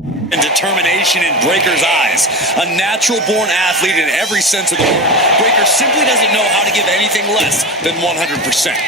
And determination in Breaker's eyes. A natural-born athlete in every sense of the word, Breaker simply doesn't know how to give anything less than 100%.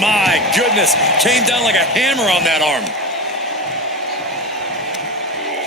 My goodness, came down like a hammer on that arm.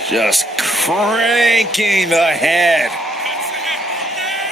Just cranking the head.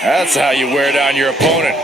That's how you wear down your opponent.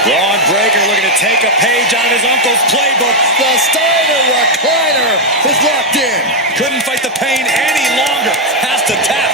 Braun Breaker looking to take a page out of his uncle's playbook. The Steiner recliner is locked in. Couldn't fight the pain any longer. Has to tap.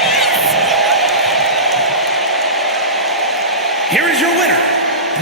Here is your winner,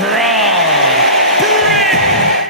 Braun Breaker.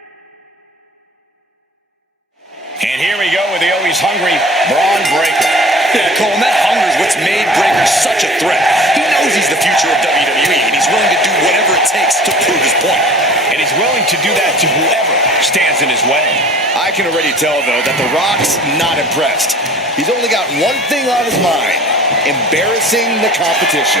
And here we go with the always hungry Braun Breaker. Yeah, Cole, and that hunger is what's made Breaker such a threat. He knows he's the future of WWE, and he's willing to do whatever it takes to prove his point. And he's willing to do that to whoever stands in his way. I can already tell, though, that The Rock's not impressed. He's only got one thing on his mind: embarrassing the competition.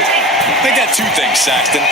I got two things, Saxton.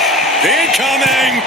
Incoming!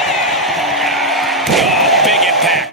Big impact.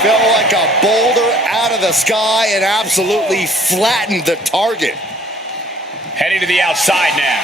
Fell like a boulder out of the sky and absolutely flattened the target. Heading to the outside now.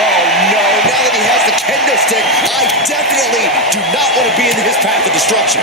Oh no, now that he has the kendo stick, I definitely do not want to be in his path of destruction.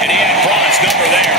And he had Braun's number there.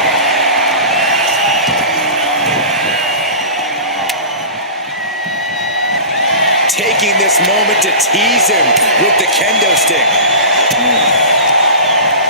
Taking this moment to tease him with the kendo stick.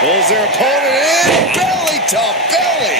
Pulls their opponent in, belly to belly.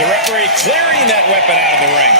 The referee clearing that weapon out of the ring.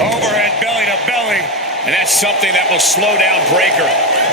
Overhead belly to belly. And that's something that will slow down Breaker.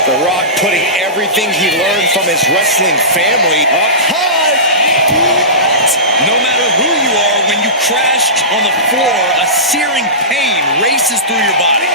The Rock putting everything he learned from his wrestling family up high. No matter who you are, when you crash on the floor, a searing pain races through your body.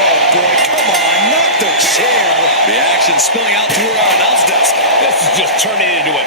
Oh boy, come on, not the chair. The action spilling out through our announce desk. This is just turning into a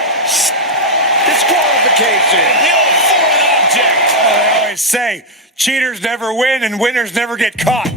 disqualification. The old foreign object. I always say, cheaters never win and winners never get caught.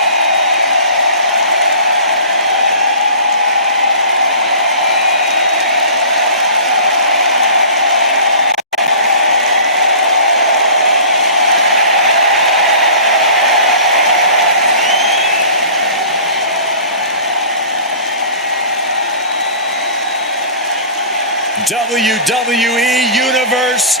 WWE Universe,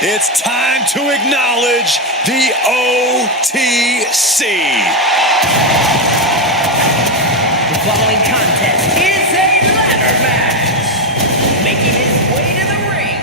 it's time to acknowledge the OTC. The following contest is a ladder match. Making his way to the ring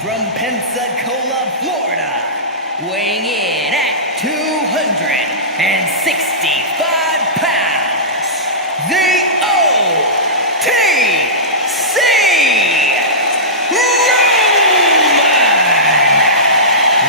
from Pensacola, Florida, weighing in at 265 pounds, the OTC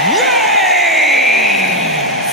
Reigns.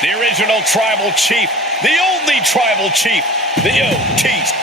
The original tribal chief, the only tribal chief, the OTC.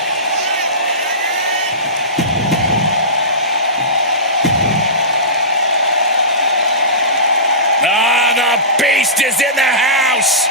The beast is in the house.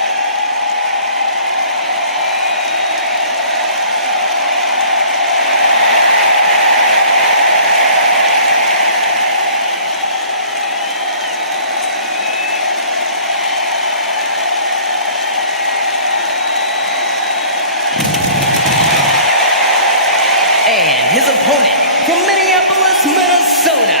And his opponent from Minneapolis, Minnesota,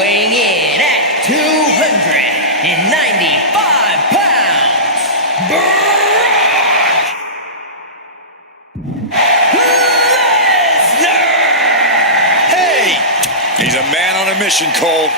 weighing in at 295 pounds, Brock Lesnar! Hey! He's a man on a mission, Cole.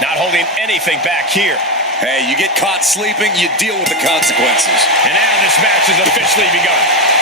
Not holding anything back here. Hey, you get caught sleeping, you deal with the consequences. And now this match has officially begun.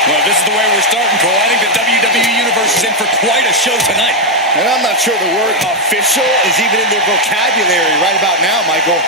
Well, if this is the way we're starting, Cole, I think the WWE Universe is in for quite a show tonight. And I'm not sure the word official is even in their vocabulary right about now, Michael.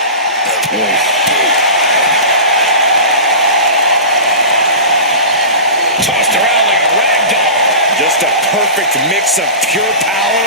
Tossed around like a rag doll. Just a perfect mix of pure power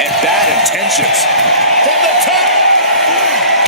and bad intentions. From the top.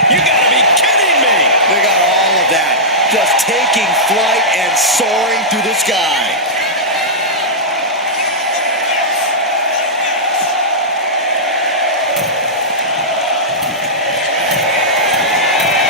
You gotta be kidding me. They got all of that. Just taking flight and soaring through the sky.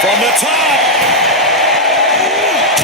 From the top.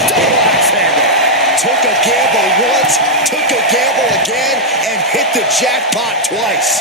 Double axe handle. Took a gamble once, took a gamble again, and hit the jackpot twice.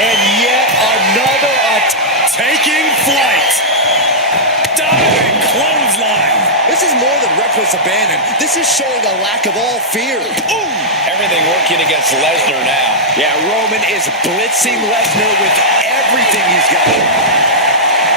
And yet another Taking flight. Diving clothesline. This is more than reckless abandon. This is showing a lack of all fear. Ooh. Everything working against Lesnar now. Yeah, Roman is blitzing Lesnar with everything he's got.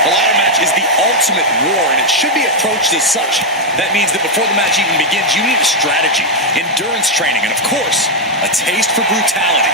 The ladder match is the ultimate war, and it should be approached as such. That means that before the match even begins, you need a strategy, endurance training, and of course, a taste for brutality.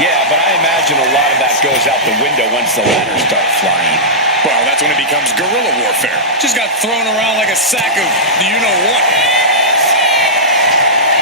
Yeah, but I imagine a lot of that goes out the window once the ladders start flying. Well, that's when it becomes guerrilla warfare. Just got thrown around like a sack of you-know-what.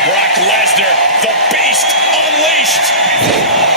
Brock Lesnar, the beast, unleashed.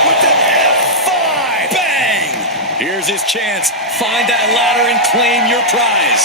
With an F5! Bang! Here's his chance. Find that ladder and claim your prize.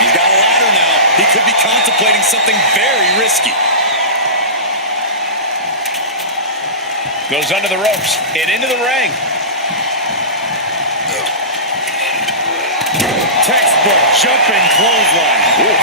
He's got a ladder now. He could be contemplating something very risky. Goes under the ropes and into the ring. Textbook jumping clothesline. Oof.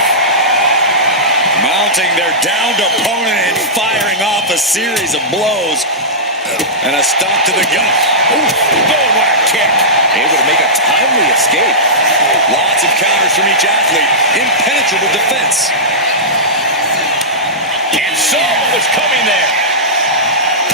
Mounting their downed opponent and firing off a series of blows. And a stomp to the gut. Oof. Bullwhack kick. Able to make a timely escape. Lots of counters from each athlete. Impenetrable defense. And saw what was coming there.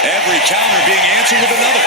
Every counter being answered with another.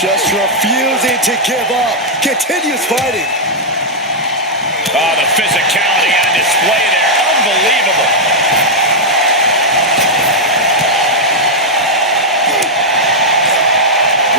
Just refusing to give up. Continues fighting. Oh, the physicality on display there. Unbelievable.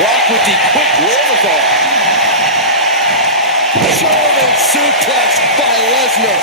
Brock with the quick wherewithal. German suplex by Lesnar.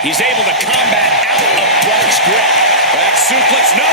He's able to combat out of Brock's grip. Back suplex, no!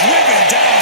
Driven down.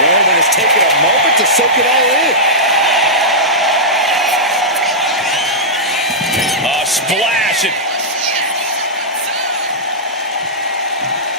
Roman has taken a moment to soak it all in. A splash.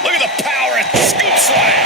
Look at the power and scoop slam.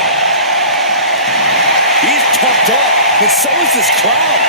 He's pumped up, and so is this crowd.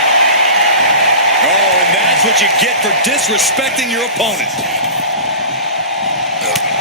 Oh, and that's what you get for disrespecting your opponent.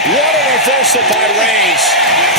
What a reversal by Reigns.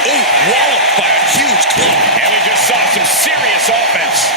Ooh, walloped by a huge club. And we just saw some serious offense.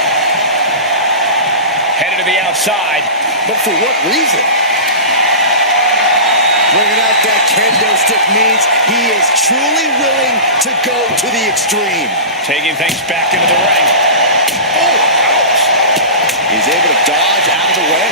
Headed to the outside. But for what reason? Bringing out that kendo stick means he is truly willing to go to the extreme. Taking things back into the ring. Oh, ouch. He's able to dodge out of the way.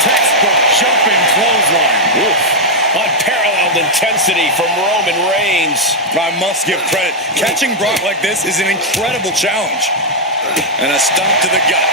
Textbook jumping clothesline. Oof. Unparalleled intensity from Roman Reigns. I must give credit. Catching Brock like this is an incredible challenge. And a stomp to the gut.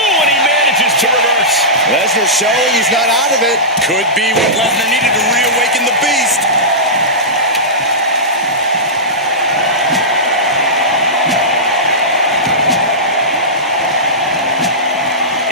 Ooh, and he manages to reverse. Lesnar showing he's not out of it. Could be what Lesnar needed to reawaken the beast.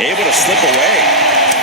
Able to slip away.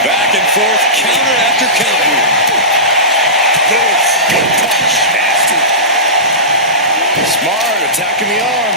Back and forth, counter after counter. This punch. Nasty. Smart, attacking the arm.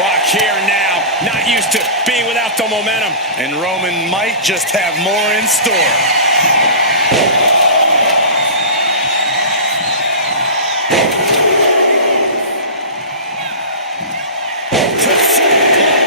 Rock here now, not used to being without the momentum. And Roman might just have more in store.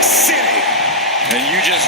City. And you just...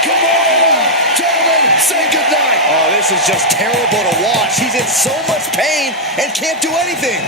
Come on! Gentlemen, say goodnight! Oh, this is just terrible to watch. He's in so much pain and can't do anything.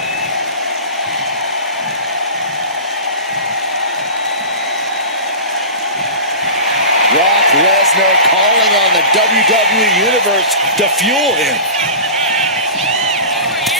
Brock Lesnar calling on the WWE Universe to fuel him.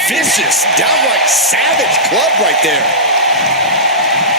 Vicious, downright savage club right there.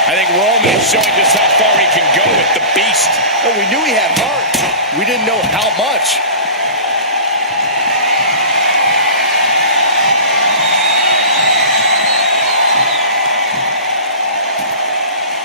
I think Roman is showing just how far he can go with the beast. Well, we knew he had heart. We didn't know how much.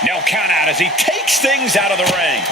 No count out as he takes things out of the ring.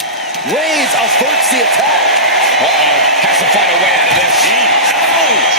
Reigns averts the attack. Has to find a way out of this.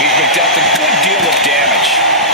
He's been dealt a good deal of damage.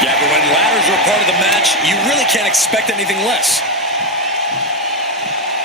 Yeah, but when ladders are part of the match, you really can't expect anything less.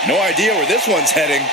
No idea where this one's heading.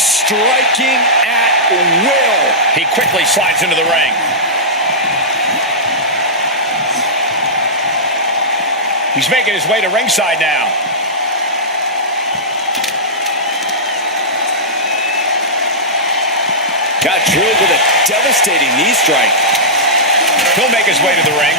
Striking at will. He quickly slides into the ring. He's making his way to ringside now. Got drilled with a devastating knee strike. He'll make his way to the ring.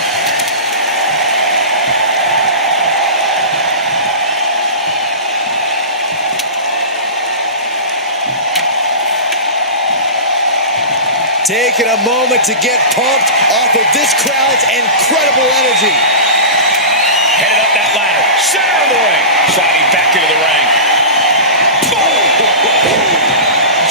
Taking a moment to get pumped off of this crowd's incredible energy. Headed up that ladder. Center of the ring. Sliding back into the ring.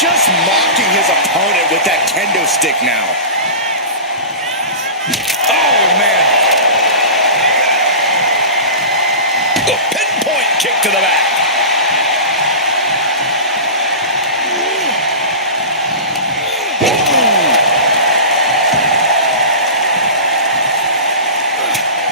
Just mocking his opponent with that kendo stick now. Oh, man. A pinpoint kick to the back.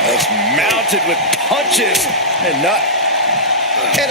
That's mounted with punches and a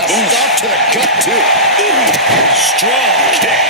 stop to the gut too. Strong kick.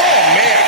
Oh man.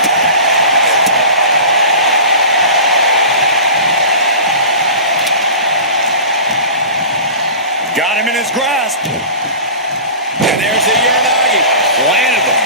Got him in his grasp. And there's the Uranagi. Landed him.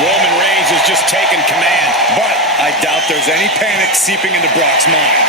Roman Reigns has just taken command. But I doubt there's any panic seeping into Brock's mind.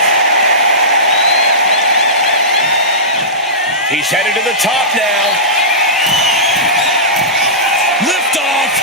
He's headed to the top now. Lift off.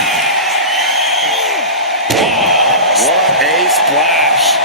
What a splash.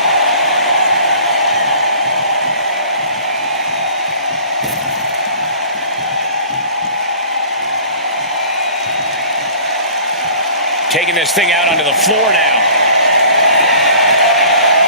Taking this thing out onto the floor now.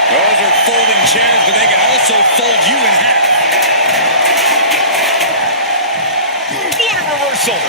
Those are folding chairs, but they can also fold you in half. What a reversal.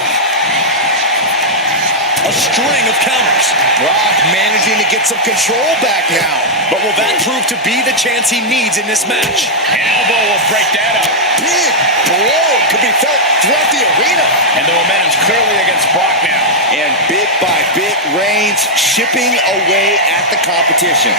A string of counters. Brock managing to get some control back now. But will that prove to be the chance he needs in this match? An elbow will break that up. Big blow could be felt throughout the arena. And the momentum's clearly against Brock now. And bit by bit, Reigns chipping away at the competition.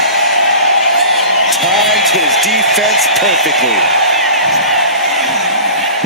Timed his defense perfectly.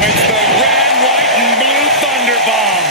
It's the red, white, and blue Thunder Bomb.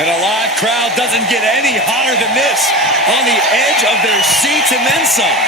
And a live crowd doesn't get any hotter than this. On the edge of their seats and then some.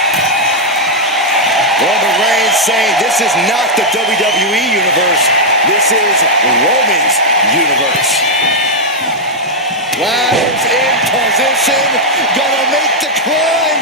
Roman Reigns saying this is not the WWE Universe. This is Roman's Universe. Ladders in position. Gonna make the climb.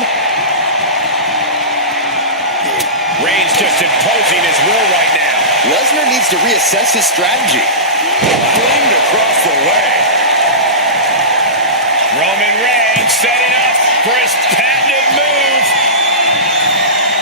Reigns just imposing his will right now. Lesnar needs to reassess his strategy. Flamed across the way. Roman Reigns setting up for his patented move.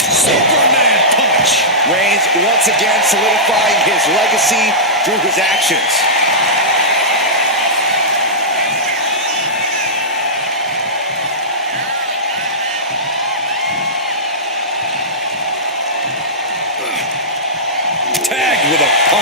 Superman punch. Reigns once again solidifying his legacy through his actions.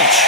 punch.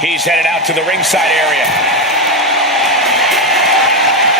He's headed out to the ringside area.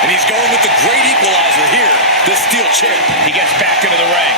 And he's going with the great equalizer here, this steel chair. He gets back into the ring.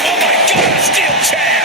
Oh my God, a steel chair!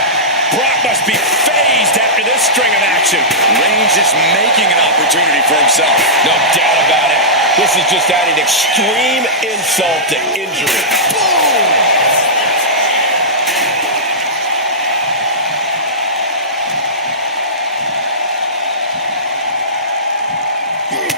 Brock must be phased after this string of action. Reigns is making an opportunity for himself. No doubt about it. This is just adding extreme insult to injury. Boom!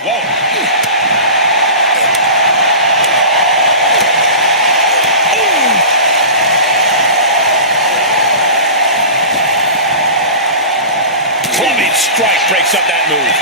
Whoa. Clubbing strike breaks up that move.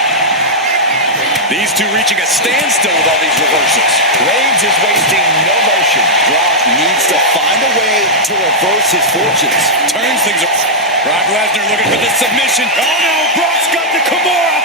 These two reaching a standstill with all these reversals. Reigns is wasting no motion. Brock needs to find a way to reverse his fortunes. Turns things around. Brock Lesnar looking for the submission. Oh no, Brock's got the Kimura.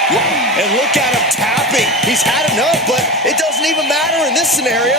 And look at him tapping. He's had enough, but it doesn't even matter in this scenario.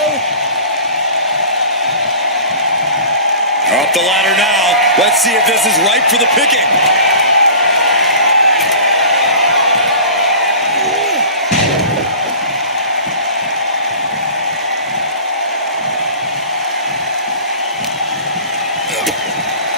Up the ladder now. Let's see if this is ripe for the picking.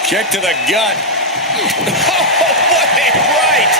Kick to the gut. What a right.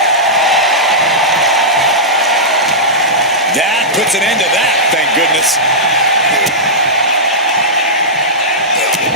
That puts an end to that, thank goodness.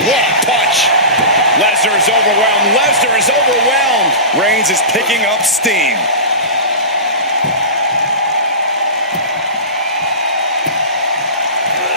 What a punch. Lesnar is overwhelmed. Lesnar is overwhelmed. Reigns is picking up steam.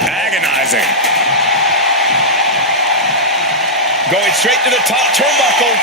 Agonizing. Going straight to the top turnbuckle.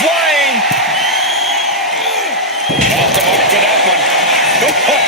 Flying. Off the mark for that one. Oh,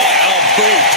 what a boot.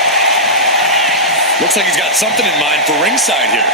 Looks like he's got something in mind for ringside here.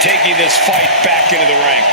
Taking this fight back into the ring.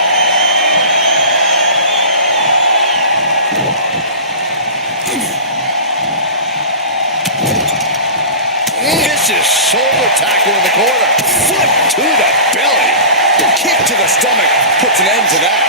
Vicious shoulder tackle in the corner. Foot to the belly. Kick to the stomach puts an end to that.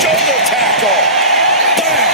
Shoulder tackle. Bam.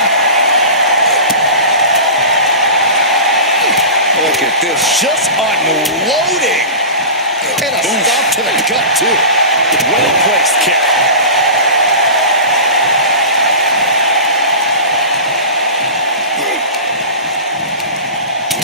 Look at this, just unloading. And a stop to the gut, too. Well-placed kick.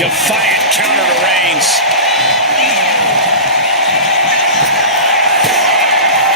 Defiant counter to Reigns.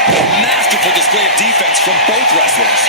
A masterful display of defense from both wrestlers.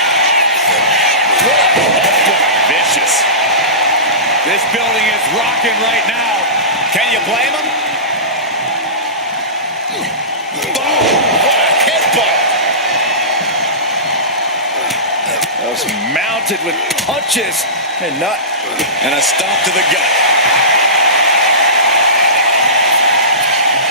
Vicious. This building is rocking right now. Can you blame him? Boom! What a headbutt! That was mounted with punches and not. And a stop to the gut.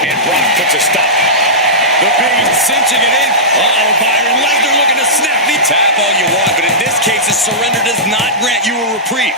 And Brock puts a stop. The Bean cinching it in. Uh-oh, Byron Lesnar looking to snap the tap all you want, but in this case, a surrender does not grant you a reprieve.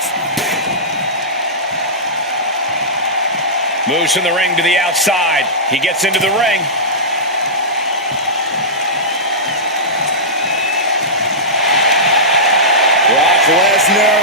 Moves from the ring to the outside. He gets into the ring. Brock Lesnar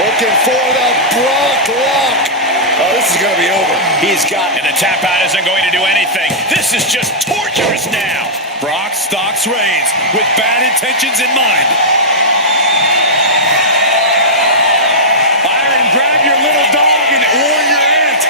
looking for the Brock Lock. Oh, this is going to be over. He's got, and the tap out isn't going to do anything. This is just torturous now. Brock stalks Reigns with bad intentions in mind. Byron, grab your little dog and warn your aunt.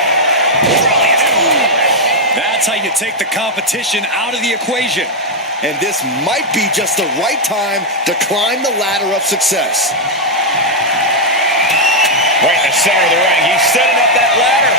Brilliant. That's how you take the competition out of the equation. And this might be just the right time to climb the ladder of success. Right in the center of the ring. He's setting up that ladder.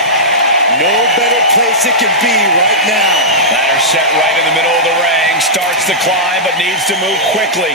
No better place it can be right now. Ladder set right in the middle of the ring. Starts to climb, but needs to move quickly.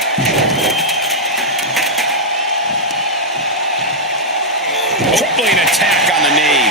Tripling attack on the knee.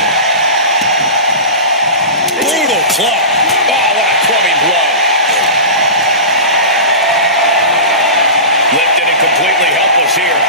completely helpless here.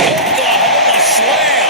Oklahoma slam.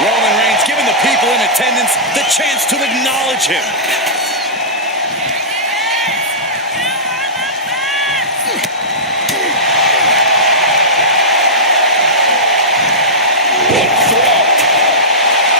Roman Reigns giving the people in attendance the chance to acknowledge him.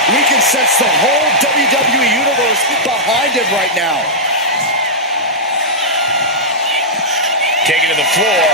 We can sense the whole WWE Universe behind him right now. Taken to the floor,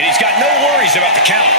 and he's got no worries about the count.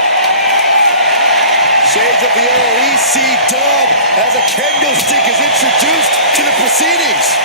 Shades of the LEC dub as a kendo stick is introduced to the proceedings.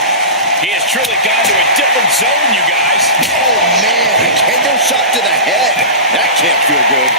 He has truly gone to a different zone, you guys. Oh, man, a kendo shot to the head. That can't feel good.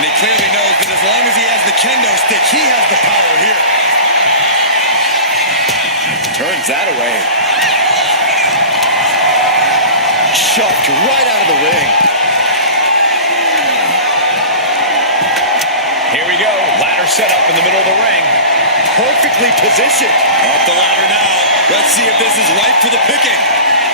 And he clearly knows that as long as he has the kendo stick, he has the power here. Turns that away. Shoved right out of the ring. Here we go. Ladder set up in the middle of the ring. Perfectly positioned. Up the ladder now. Let's see if this is right for the picking.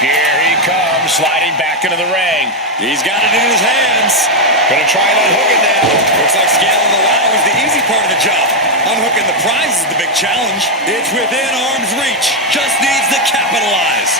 Here he comes, sliding back into the ring. He's got it in his hands. Gonna try and unhook it now. Looks like scaling the ladder is the easy part of the job. Unhooking the prize is the big challenge. It's within arm's reach. Just needs to capitalize.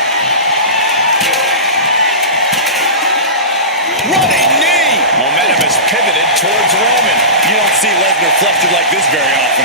Running knee. Momentum is pivoted towards Roman. You don't see Lesnar flustered like this very often.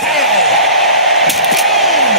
Pow! Boom!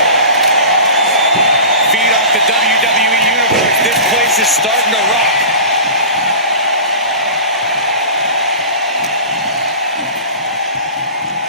Feed off the WWE Universe. This place is starting to rock.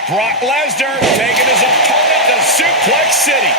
Brock Lesnar taking his opponent to Suplex City.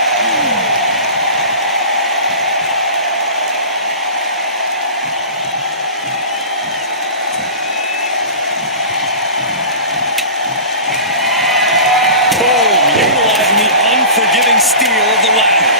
Boom! Utilizing the unforgiving steel of the ladder.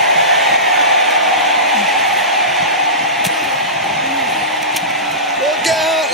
Look out!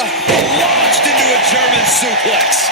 Launched into a German suplex.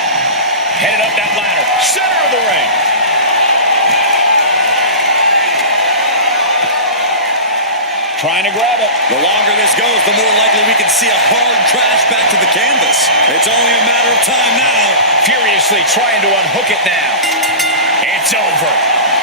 Headed up that ladder. Center of the ring. Trying to grab it. The longer this goes, the more likely we can see a hard crash back to the canvas. It's only a matter of time now. Furiously trying to unhook it now. It's over.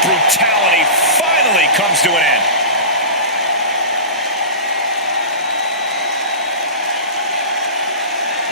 Brutality finally comes to an end.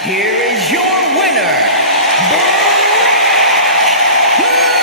Here is your winner, Brock Lesnar!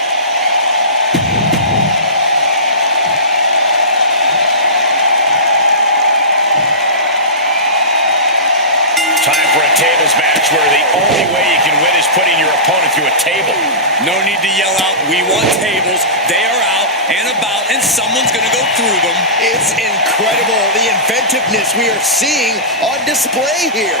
Time for a tables match where the only way you can win is putting your opponent through a table. No need to yell out, we want tables. They are out and about, and someone's going to go through them. It's incredible, the inventiveness we are seeing on display here.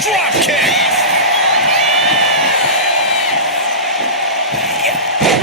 Drop kick.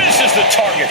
Misses the target.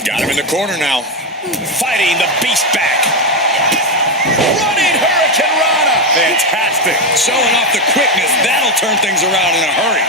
Got him in the corner now. Fighting the beast back. Running Hurricane Rana. Fantastic. Showing off the quickness. That'll turn things around in a hurry.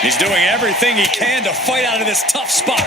He's doing everything he can to fight out of this tough spot.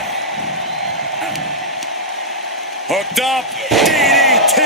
Hooked up. DDT.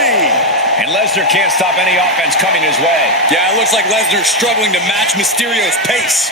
And Lesnar can't stop any offense coming his way. Yeah, it looks like Lesnar's struggling to match Mysterio's pace.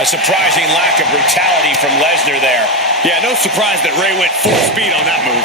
A surprising lack of brutality from Lesnar there. Yeah, no surprise that Ray went full speed on that move.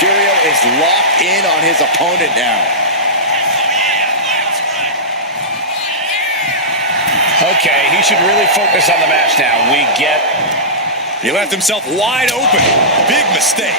Mysterio is locked in on his opponent now. Okay, he should really focus on the match now. He left himself wide open. Big mistake.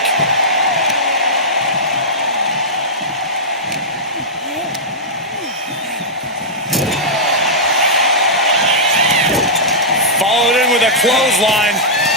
Followed in with a clothesline.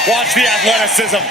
Watch the athleticism.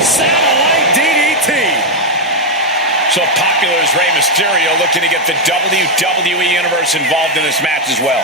Satellite DDT. So popular is Rey Mysterio, looking to get the WWE Universe involved in this match as well.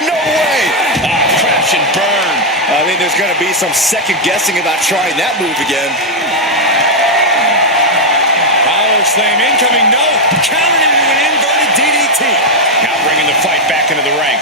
No way! Crash and burn. I think there's going to be some second guessing about trying that move again. Power slam incoming. No. Countered into an inverted DDT. Now bringing the fight back into the ring.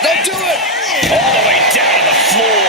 Don't do it! All the way down to the floor.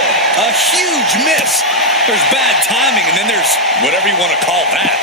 A huge miss. There's bad timing, and then there's whatever you want to call that.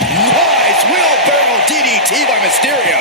Nice wheelbarrow DDT by Mysterio.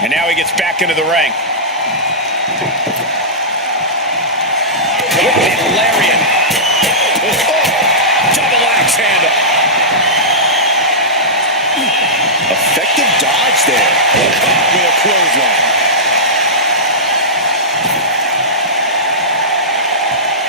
And now he gets back into the ring. Lariat. Double axe handle. Effective dodge there. With a clothesline.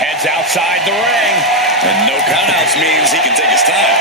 Heads outside the ring. And no countouts means he can take his time.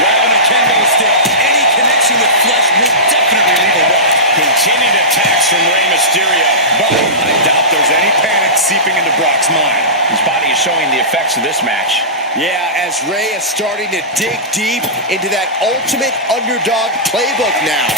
Grabbing a kendo stick. Any connection with flesh will definitely leave a mark. Continued attacks from Rey Mysterio. But I doubt there's any panic seeping into Brock's mind. His body is showing the effects of this match. Yeah, as Rey is starting to dig deep into that ultimate underdog playbook now.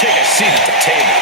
Take a seat at the table.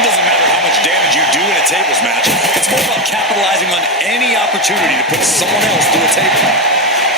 It doesn't matter how much damage you do in a tables match. It's more about capitalizing on any opportunity to put someone else through a table.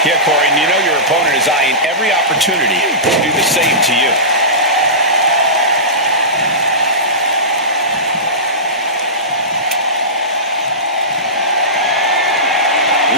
Yeah, Corey, and you know your opponent is eyeing every opportunity to do the same to you.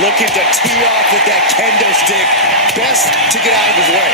Looking to tee off with that kendo stick. Best to get out of his way.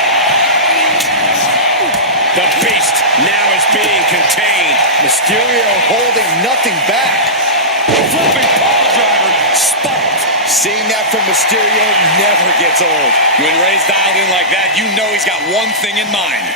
The Beast now is being contained. Mysterio holding nothing back. Flipping power driver, spiked. Seeing that from Mysterio never gets old. When Rey's dialed in like that, you know he's got one thing in mind.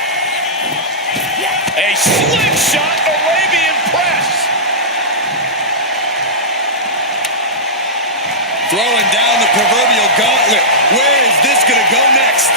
A slingshot Arabian press. Throwing down the proverbial gauntlet. Where is this going to go next?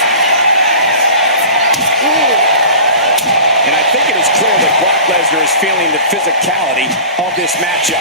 And I think it is clear that Brock Lesnar is feeling the physicality of this matchup.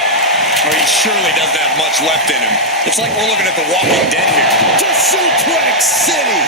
Or he surely doesn't have much left in him. It's like we're looking at The Walking Dead here. To Suplex City.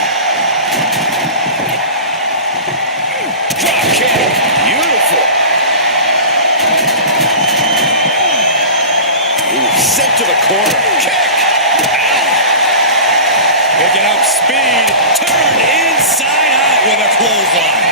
Drop kick. Beautiful. Ooh, sent to the corner. Kick. Picking up speed. Turned inside out with a clothesline.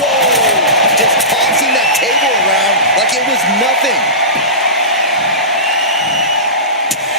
Whoa! Just tossing that table around like it was nothing.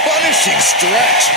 Punishing stretch.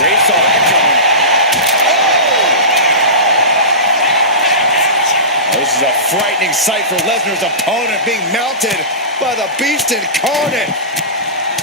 Ray saw that coming. This is a frightening sight for Lesnar's opponent, being mounted by the Beast incarnate.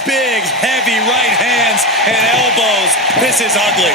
Big, heavy right hands and elbows. This is ugly.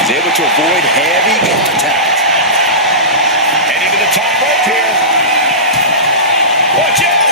He's able to avoid heavy contact. Heading to the top rope here. Watch out!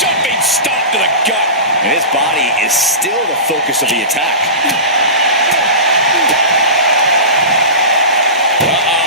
Jumping stomp to the gut. And his body is still the focus of the attack.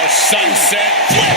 Sunset flip.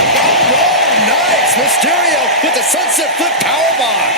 Oh, nice. Mysterio with the sunset flip powerbomb.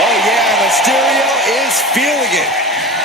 Oh, yeah, Mysterio is feeling it.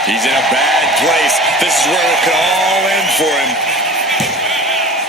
He's in a bad place. This is where it could all end for him.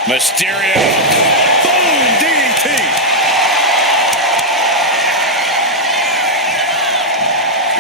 Mysterio. Boom, DDT.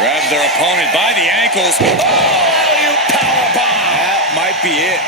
Grabs their opponent by the ankles. Oh, you powerbomb! That might be it.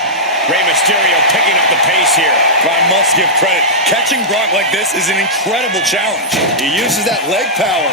Rey Mysterio picking up the pace here. I must give credit. Catching Brock like this is an incredible challenge. He uses that leg power.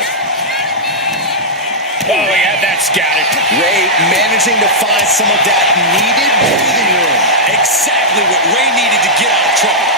Oh, he had that scattered. Rey managing to find some of that needed breathing room. Exactly what Rey needed to get out of trouble.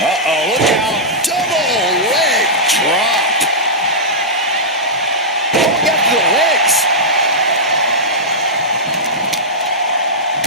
Uh-oh, look out. Double leg drop. Going after the legs.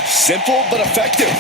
Simple but effective.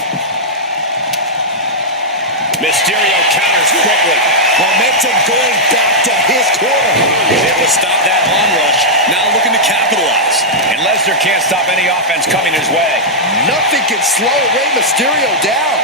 Mysterio counters quickly. Momentum going back to his corner. He's able to stop that onrush. Now looking to capitalize. And Lesnar can't stop any offense coming his way. Nothing can slow Rey Mysterio down.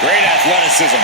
Great athleticism.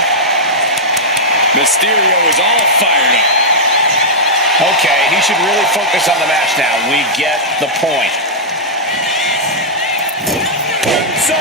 Mysterio is all fired up. Okay, he should really focus on the match now. We get the point. So,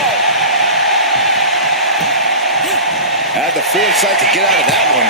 had the foresight to get out of that one.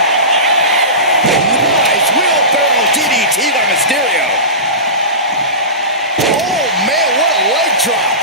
Nice wheelbarrow DDT by Mysterio. Oh, man, what a leg drop.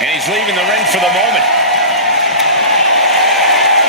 And he's leaving the ring for the moment.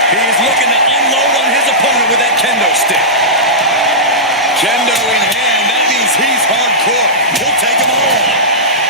He's looking to unload on his opponent with that kendo stick. Kendo in hand, that means he's hardcore. He'll take him all on.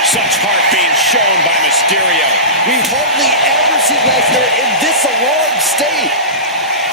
Such heart being shown by Mysterio. We hardly ever see Lesnar in this alarmed state.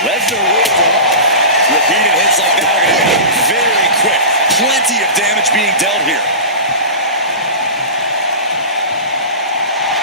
Lesnar ripped it off. Repeated hits like that are going to be very quick. Plenty of damage being dealt here.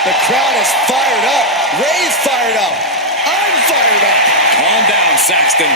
The crowd is fired up. Rey's fired up. I'm fired up. Calm down, Saxton.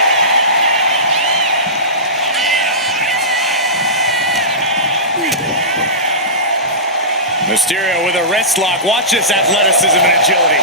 Mysterio with a wrist lock. Watch this athleticism and agility.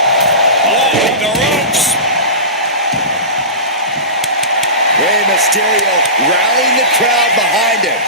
Oh, the ropes. Rey Mysterio rallying the crowd behind him.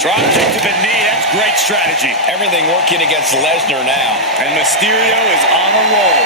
Drop kick to the knee. That's great strategy. Everything working against Lesnar now. And Mysterio is on a roll.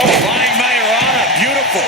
Oh, flying Majorana. Beautiful.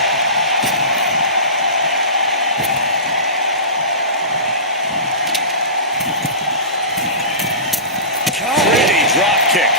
Pretty drop kick.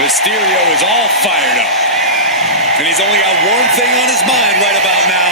Mysterio is all fired up. And he's only got one thing on his mind right about now.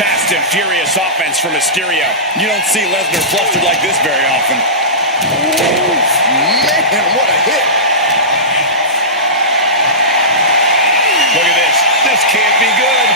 Fast and furious offense from Mysterio. You don't see Lesnar flustered like this very often. Man, what a hit. Look at this. This can't be good.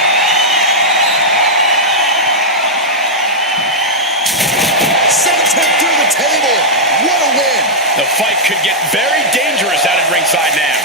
Sends him through the table. What a win. The fight could get very dangerous out at ringside now.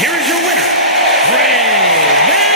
Here is your winner, Rey Mysterio.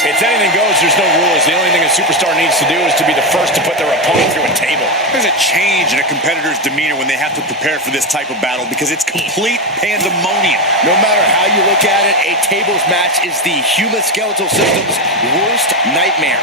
It's anything goes. There's no rules. The only thing a superstar needs to do is to be the first to put their opponent through a table. There's a change in a competitor's demeanor when they have to prepare for this type of battle because it's complete pandemonium. No matter how you look at it, a tables match is the human skeletal system's worst nightmare.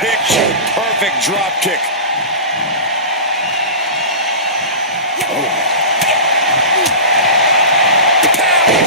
Picture perfect drop kick.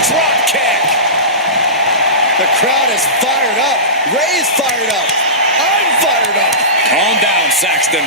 Drop kick. The crowd is fired up. Rey's fired up. I'm fired up. Calm down, Saxton.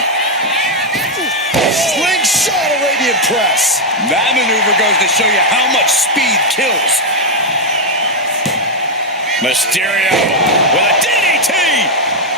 Slingshot Arabian press. That maneuver goes to show you how much speed kills. Mysterio with a DDT.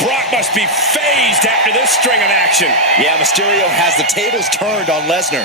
Brock must be phased after this string of action. Yeah, Mysterio has the tables turned on Lesnar.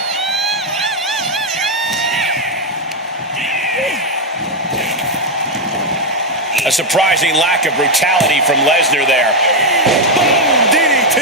A surprising lack of brutality from Lesnar there. Boom, DDT.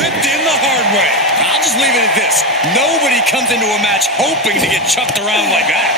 Whipped in the hard way. I'll just leave it at this. Nobody comes into a match hoping to get chucked around like that.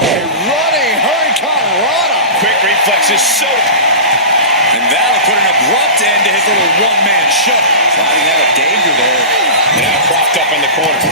A running hurricane rana. Quick reflexes, so... And that'll put an abrupt end to his little one-man show. Sliding out of danger there. Now propped up in the corner.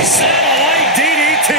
Satellite DDT.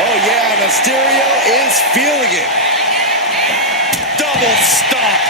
Oh, yeah, Mysterio is feeling it. Double stomp.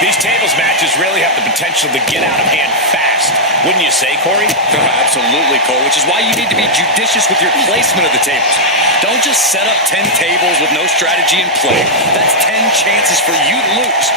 These tables matches really have the potential to get out of hand fast. Wouldn't you say, Corey? Absolutely, Cole, which is why you need to be judicious with your placement of the tables. Don't just set up 10 tables with no strategy in play. That's 10 chances for you to lose.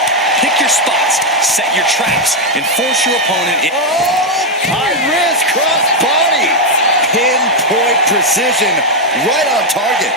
Pick your spots, set your traps, and force your opponent in. Oh, high risk cross body. Pinpoint precision, right on target.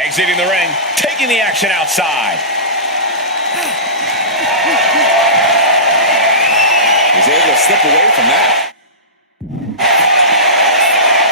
Exiting the ring, taking the action outside. He's able to slip away from that.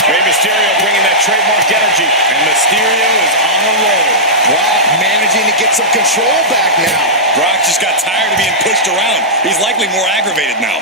Rey Mysterio bringing that trademark energy. And Mysterio is on a roll. Brock managing to get some control back now. Brock just got tired of being pushed around. He's likely more aggravated now.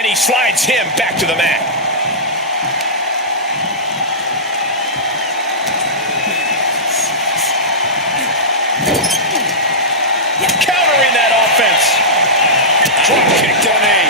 And he slides him back to the mat. Countering that offense. Drop kick to the knee.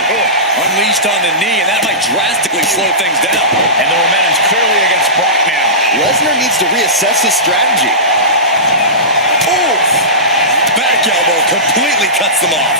Unleashed on the knee, and that might drastically slow things down. And the momentum's clearly against Brock now. Lesnar needs to reassess his strategy. Oof! Back elbow completely cuts them off.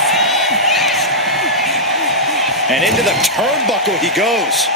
And into the turnbuckle he goes.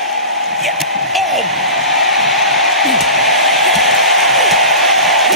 Oh!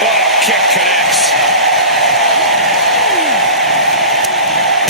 Oh, kick connects.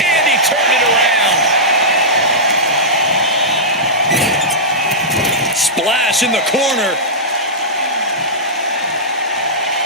And he turned it around. Splash in the corner.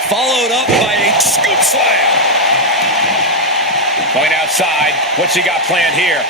Followed up by a scoop slam. Going outside. What's he got planned here?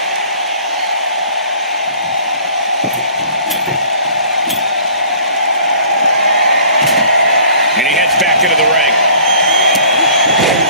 And he heads back into the ring.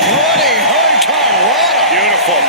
Running hurricane rana. Beautiful.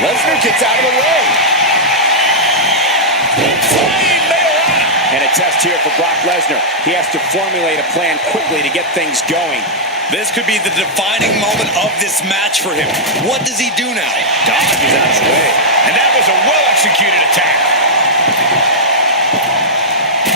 Lesnar gets out of the way. And a test here for Brock Lesnar. He has to formulate a plan quickly to get things going. This could be the defining moment of this match for him. What does he do now? Dodges out of the way. And that was a well-executed attack.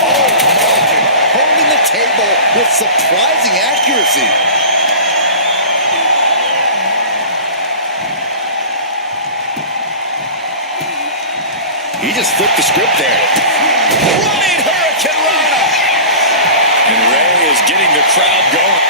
Oh, my. Holding the table with surprising accuracy. He just flipped the script there. Running hurricane rana. And Rey is getting the crowd going.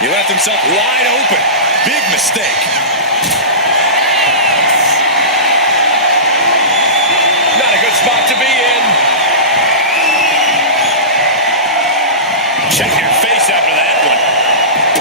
He left himself wide open. Big mistake. Not a good spot to be in. Check your face after that one.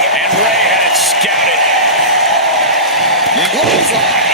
And Rey had it scouted. Clothesline.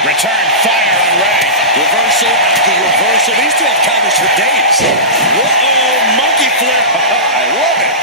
Return fire on Rey. Reversal after reversal. These two have counters for days. Uh-oh, monkey flip. I love it.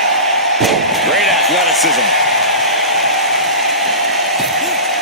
Great athleticism.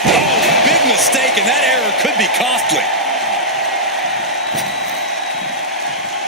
Oh, big mistake, and that error could be costly.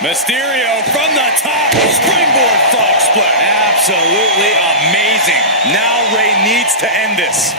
Mysterio from the top. Springboard frog split. Absolutely amazing. Now Rey needs to end this.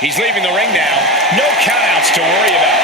He's leaving the ring now. No countouts to worry about.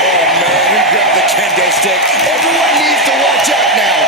Oh, man, he grabbed the kendo stick. Everyone needs to watch out now.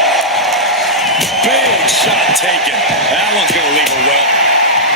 Big shot taken. That one's going to leave her well.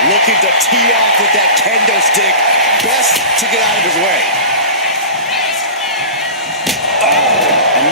Looking to tee off with that kendo stick. Best to get out of his way.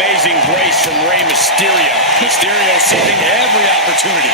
Amazing grace from Rey Mysterio. Mysterio seizing every opportunity.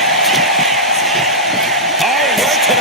Oh, right to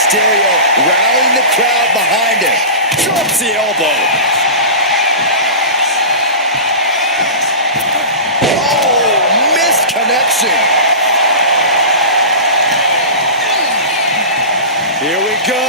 Mysterio rallying the crowd behind him. Drops the elbow. Oh, missed connection. Here we go.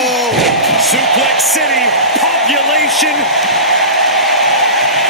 Suplex City, population.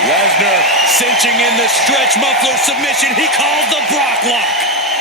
Lesnar cinching in the stretch muffler submission. He calls the Brock Lock.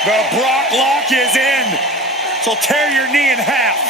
The Brock Lock is in. So tear your knee in half.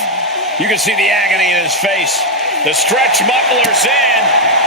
You can see the agony in his face. The stretch muffler's in.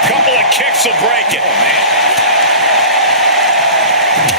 Couple of kicks will break it. Oh, man.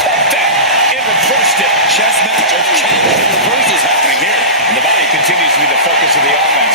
Caught that. It reversed it. Chess match of challenge and reversals happening here. And the body continues to be the focus of the offense.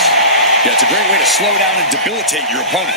Yeah, it's a great way to slow down and debilitate your opponent.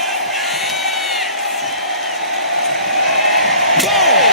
Boom!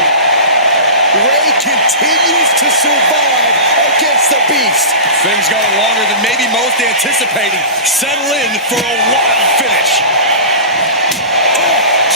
Ray continues to survive against the Beast. Things going longer than maybe most anticipating. Settle in for a wild finish.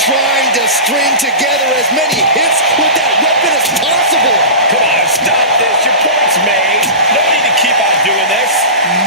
Trying to string together as many hits with that weapon as possible. Come on, stop this. Your point's made. No need to keep on doing this.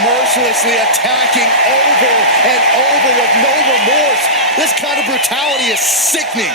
Mercilessly attacking over and over with no remorse. This kind of brutality is sickening.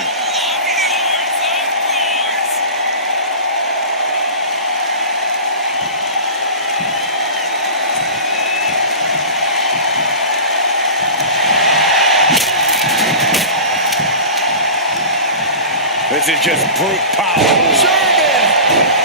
This is just brute power. German!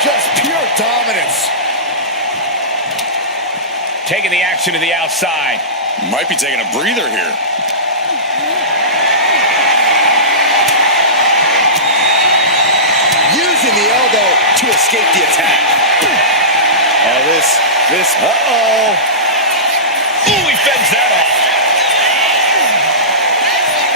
Just pure dominance. Taking the action to the outside. Might be taking a breather here. Using the elbow to escape the attack. Oh, this, uh-oh. Ooh, he fends that off.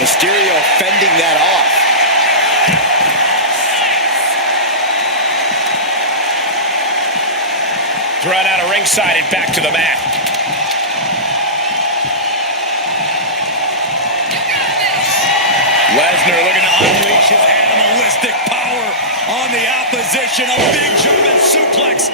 Mysterio fending that off. Thrown out of ringside and back to the mat. Lesnar looking to unleash his animalistic power on the opposition. A big German suplex.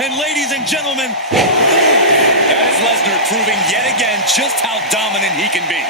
And ladies and gentlemen, that is Lesnar proving yet again just how dominant he can be.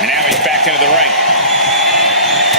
And now he's back into the ring.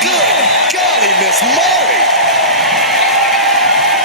Good golly, Miss Molly.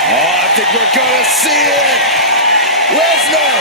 Oh, I think we're gonna see it. Lesnar.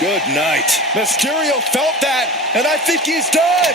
Good night. Mysterio felt that, and I think he's done.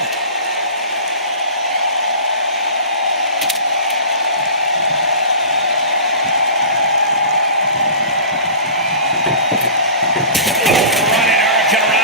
Running Hurricane.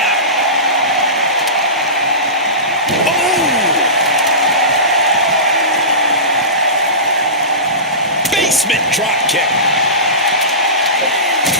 Basement drop kick.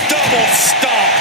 Double stomp.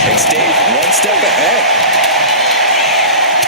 Next stage, one step ahead.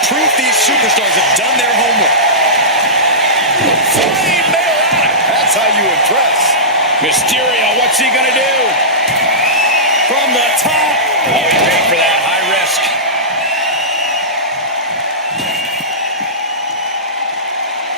Proof these superstars have done their homework. Flying Mayorana. That's how you impress. Mysterio, what's he gonna do? From the top. Oh, he paid for that. High risk.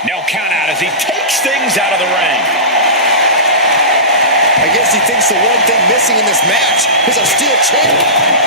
No count out as he takes things out of the ring. I guess he thinks the one thing missing in this match is a steel chair.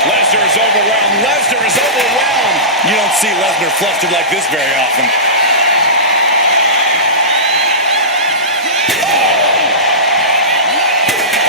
Lesnar is overwhelmed. Lesnar is overwhelmed. You don't see Lesnar flustered like this very often.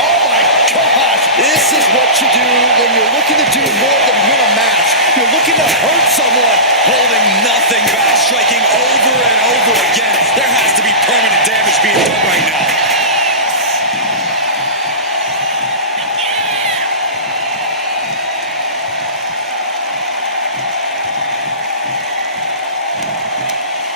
Oh my gosh! This is what you do when you're looking to do more than win a match. You're looking to hurt someone. Holding nothing back, striking over and over again. There has to be permanent damage being done right now.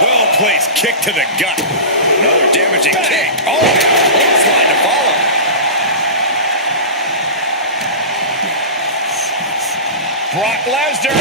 Well-placed kick to the gut. Another damaging kick. Oh, clothesline to follow. Brock Lesnar.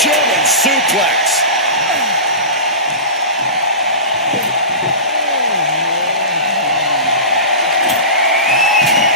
German suplex.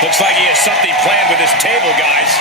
Looks like he has something planned with his table, guys.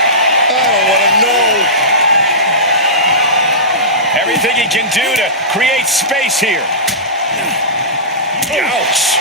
everything he can do to create space here. Ouch.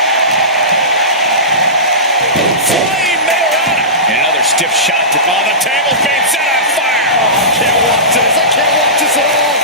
Flying Mayorana. And another stiff shot to the table's being set on fire. Oh, I can't watch this. I can't watch this at all.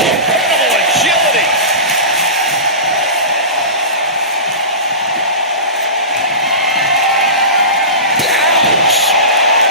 Incredible agility. Ouch.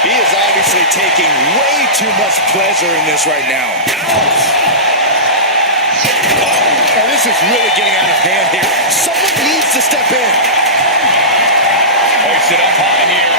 He is obviously taking way too much pleasure in this right now. Oh, this is really getting out of hand here. Someone needs to step in. Hoisted up high here.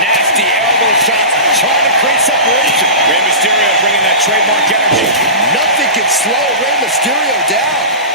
Nasty elbow shots, trying to create separation. Rey Mysterio bringing that trademark energy. Nothing can slow Rey Mysterio down.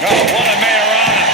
Oh, what a Mayorana.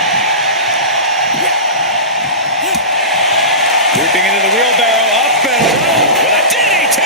Creeping into the wheelbarrow, up and around with a DDT.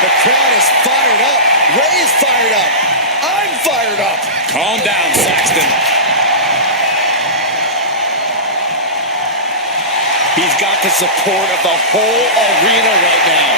The crowd is fired up. Rey is fired up. I'm fired up. Calm down, Saxton. He's got the support of the whole arena right now.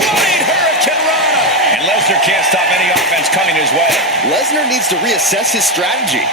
Running Hurricane Rana. And Lesnar can't stop any offense coming his way. Lesnar needs to reassess his strategy.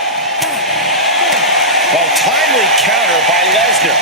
Well, timely counter by Lesnar.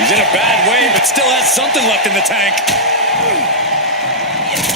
He's in a bad way, but still has something left in the tank.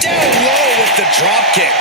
Down low with the drop kick.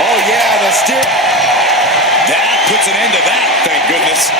Oh yeah, the steer. That puts an end to that, thank goodness.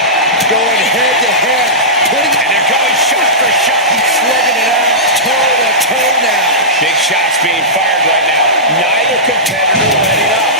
Going head to head. And they're going shot for shot. Slugging it out toe to toe now. Big shots being fired right now. Neither competitor letting up.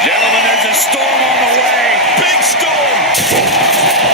Gentlemen, there's a storm on the way. Big storm.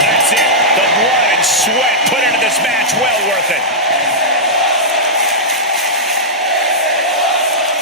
That's it. The blood and sweat put into this match, well worth it.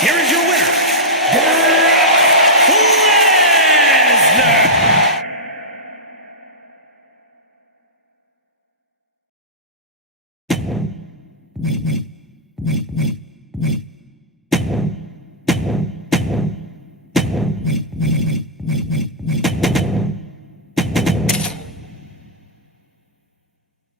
Here is your winner, Lesnar.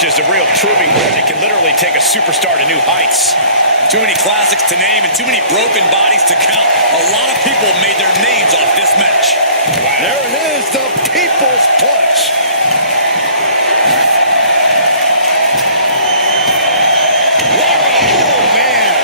Is a real proving ground. It can literally take a superstar to new heights. Too many classics to name and too many broken bodies to count. A lot of people made their names off this match. Wow. There it is, the People's Punch. Oh man,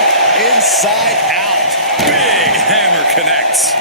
inside out. Big hammer connects.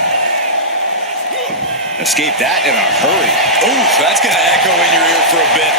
Escape that in a hurry. Oof, that's going to echo in your ear for a bit.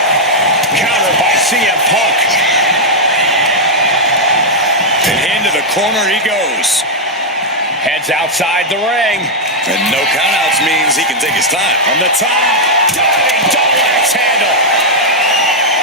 Counter by CM Punk. And into the corner he goes. Heads outside the ring. And no countouts means he can take his time. From the top, diving double axe handle.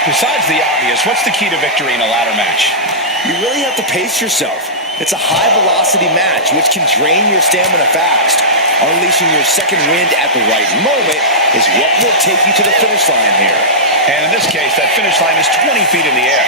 Besides the obvious, what's the key to victory in a ladder match? You really have to pace yourself. It's a high-velocity match, which can drain your stamina fast. Unleashing your second wind at the right moment is what will take you to the finish line here. And in this case, that finish line is 20 feet in the air.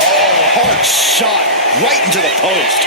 Oh, hard shot right into the post.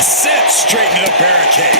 Sent straight into the barricade.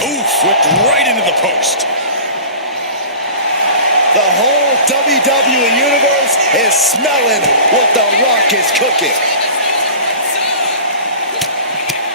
Oof, whipped right into the post. The whole WWE Universe is smelling what The Rock is cooking.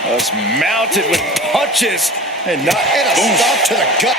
It's mounted with punches and a stop to the gut.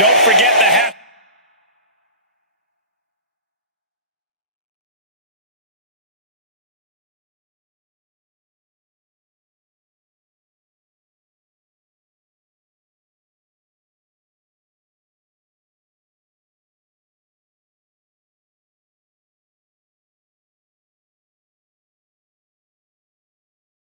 don't forget the hat.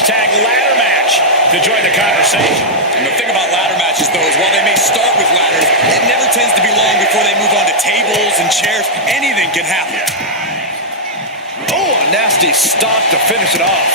Tag ladder match to join the conversation. And the thing about ladder matches, though, is while they may start with ladders, it never tends to be long before they move on to tables and chairs. Anything can happen. Oh, a nasty stop to finish it off.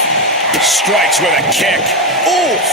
Strikes with a kick. Oof.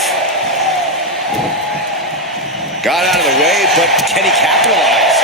Got out of the way, but can he capitalize?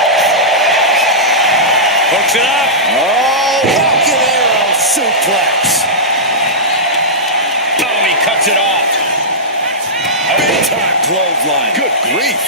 Hooks it up. Oh, walking arrow suplex. Oh, he cuts it off. A big-time clothesline. Good grief.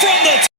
From the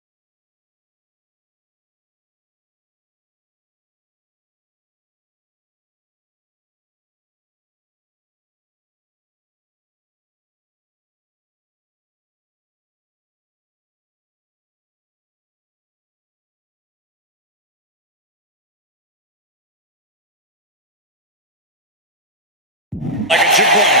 Like a jabron.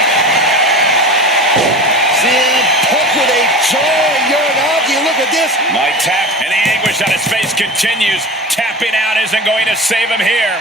CM Punk with a jaw Uranagi. Look at this. My tap, and the anguish on his face continues. Tapping out isn't going to save him here.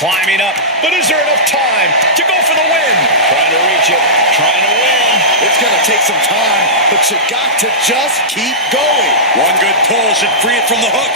Climbing up, but is there enough time to go for the win? Trying to reach it. Trying to win. It's going to take some time, but you got to just keep going. One good pull should free it from the hook.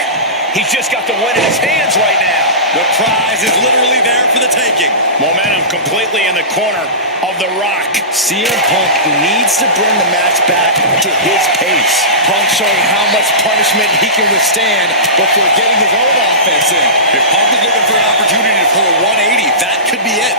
He's just got the win in his hands right now. The prize is literally there for the taking. Momentum completely in the corner of The Rock. CM Punk needs to bring the match back to his pace. Punk showing how much punishment he can withstand before getting his own offense in. If Punk is looking for an opportunity to pull a 180, that could be it.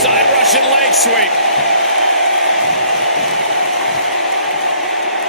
Side Russian leg sweep.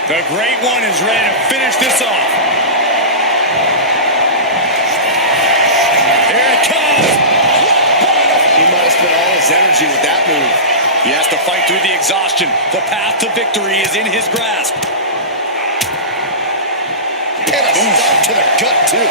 The Great One is ready to finish this off. Here it comes. He might have spent all his energy with that move. He has to fight through the exhaustion. The path to victory is in his grasp. And a stop to the gut, too.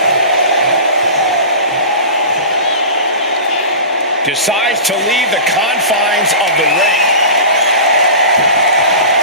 Decides to leave the confines of the ring.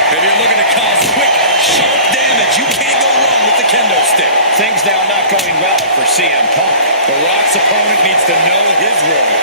If you're looking to cause quick, sharp damage, you can't go wrong with the kendo stick. Things now not going well for CM Punk. The Rock's opponent needs to know his role.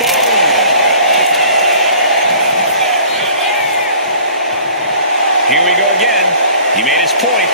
Boom! Here we go again. He made his point.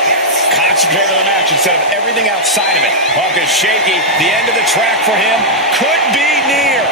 Concentrate on the match instead of everything outside of it. Punk is shaky. The end of the track for him could be near.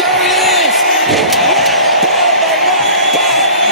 There it is!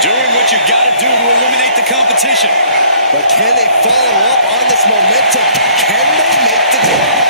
Doing what you gotta do to eliminate the competition. But can they follow up on this momentum? Can they make the drive?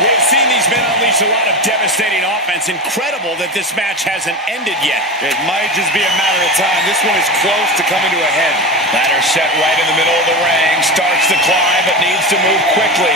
We've seen these men unleash a lot of devastating offense. Incredible that this match hasn't ended yet. It might just be a matter of time. This one is close to coming to a head. Ladder set right in the middle of the ring. Starts to climb, but needs to move quickly.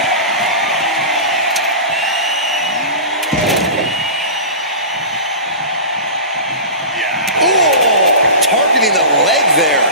leg there.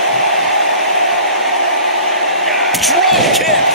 Drop kick.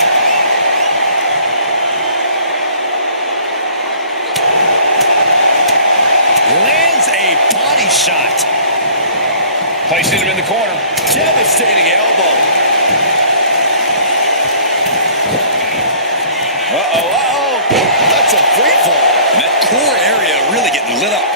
Lands a body shot. Placing him in the corner. Devastating elbow. Uh-oh. That's a free fall. And that core area really getting lit up.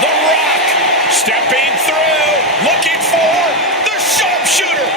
The Rock stepping through, looking for the sharpshooter.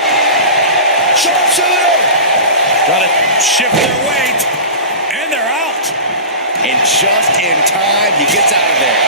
Sharpshooter. Gotta shift their weight, and they're out. And just in time, he gets out of there.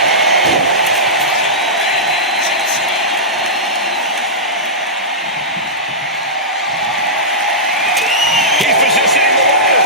He's positioning the ladder.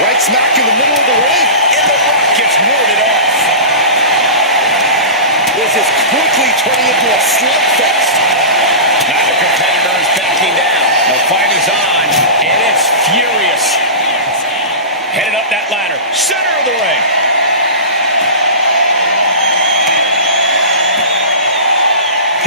Right smack in the middle of the ring. And the Rock gets warded off. This is quickly turning into a slugfest. Neither competitor is backing down. The fight is on, and it's furious. Headed up that ladder, center of the ring.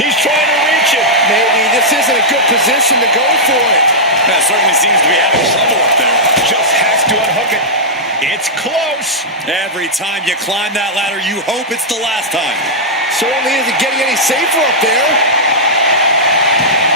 He's trying to reach it. Maybe this isn't a good position to go for it. That certainly seems to be having trouble up there. Just has to unhook it. It's close. Every time you climb that ladder, you hope it's the last time. Certainly isn't getting any safer up there.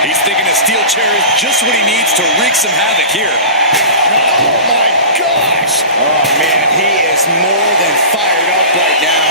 He's thinking a steel chair is just what he needs to wreak some havoc here. Oh my gosh. Oh man, he is more than fired up right now.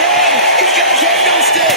Run! He's got a kendo stick.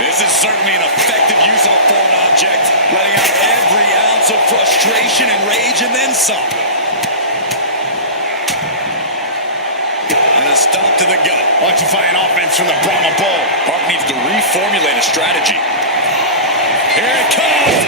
This is certainly an effective use of a foreign object, letting out every ounce of frustration and rage and then some. And a stomp to the gut. Electrifying offense from the Brahma Bull. Park needs to reformulate a strategy. Here it comes.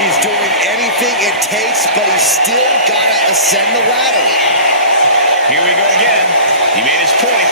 He's doing anything it takes, but he's still gotta ascend the ladder. Here we go again. He made his point.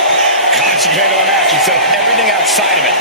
Concentrate on the match instead of everything outside of it.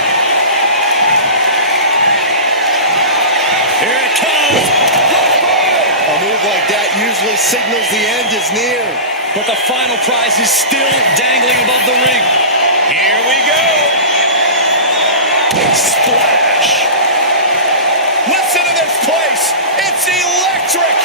Here it comes. A move like that usually signals the end is near. But the final prize is still dangling above the ring. Here we go. Splash. Listen to this place. It's electric.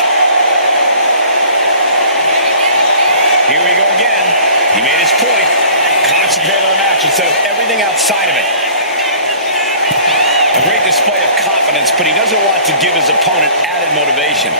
Here we go again. He made his point. Concentrate on the match instead of everything outside of it. A great display of confidence, but he doesn't want to give his opponent added motivation.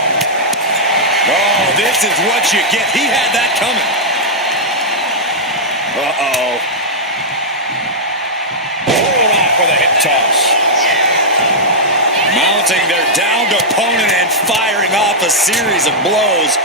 Oh, this is what you get. He had that coming. Uh-oh. Pulled off with a hip toss. Mounting their downed opponent and firing off a series of blows.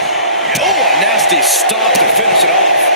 Oh, a nasty stop to finish it off.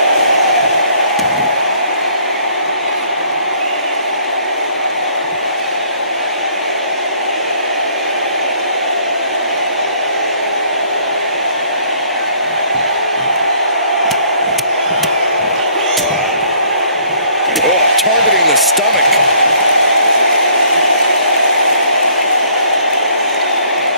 Targeting the stomach.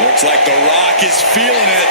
Looks like The Rock is feeling it.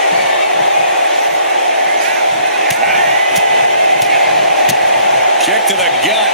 Kick to the gut.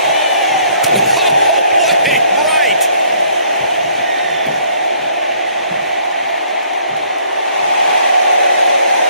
Right.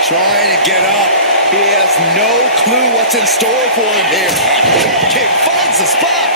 Trying to get up. He has no clue what's in store for him here. Kick finds the spot.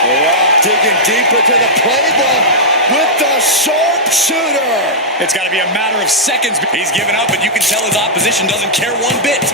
The Rock digging deeper to the playbook with the sharpshooter. It's got to be a matter of seconds. He's given up, and you can tell his opposition doesn't care one bit.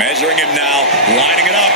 Measuring him now, lining it up.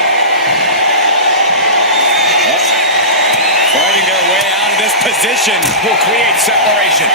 Fighting their way out of this position will create separation.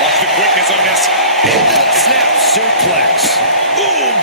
Watch the quickness on this. Snap suplex. Boom.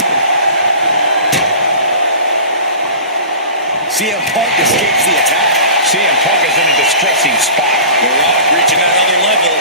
CM Punk escapes the attack. CM Punk is in a distressing spot. The Rock reaching that other level.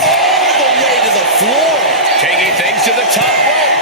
All the way to the floor. Taking things to the top rope.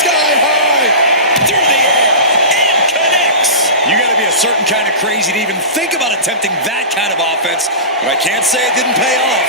Sky high. Through the air. And connects. You got to be a certain kind of crazy to even think about attempting that kind of offense. But I can't say it didn't pay off.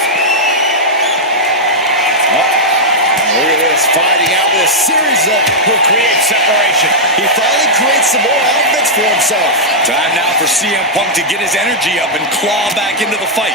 Look at this, fighting out with a series of Will create separation. He finally creates some more offense for himself. Time now for CM Punk to get his energy up and claw back into the fight.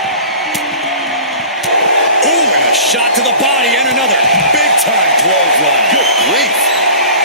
Ooh, and a shot to the body and another. Big time clothesline. Good grief.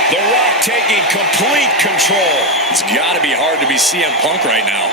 The Rock taking complete control. It's got to be hard to be CM Punk right now.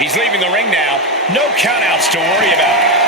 He's leaving the ring now. No countouts to worry about.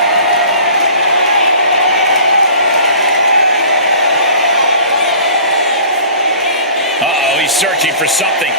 He's searching for something.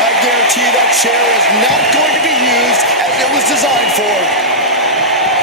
I guarantee that chair is not going to be used as it was designed for.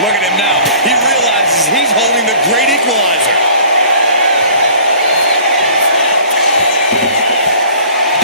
Look at him now. He realizes he's holding the great equalizer.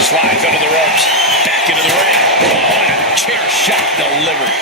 Slides under the ropes. Back into the ring. Oh, and a chair shot delivered.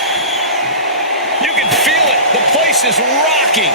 You can feel it. The place is rocking.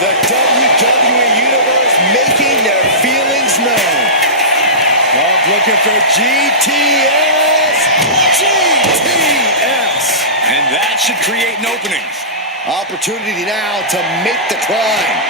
The WWE Universe making their feelings known. Punk looking for GTS. GTS. And that should create an opening. Opportunity now to make the climb.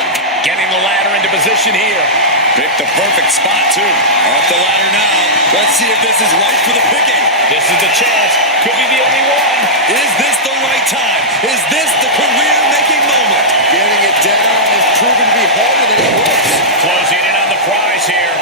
Getting the ladder into position here. Picked the perfect spot, too. Off the ladder now. Let's see if this is right for the picking. This is the chance. Could be the only one. Is this the right time? Is this the career-making moment? Getting it down is proven to be harder than it looks. Closing in on the prize here.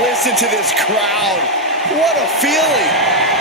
Listen to this crowd. What a feeling.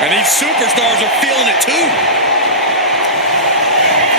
And these superstars are feeling it, too.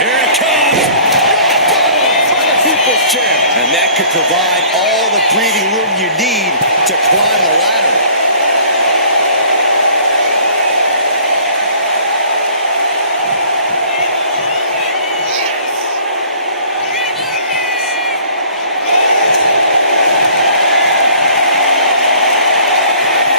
Here it comes. People's champ. And that could provide all the breathing room you need to climb a ladder.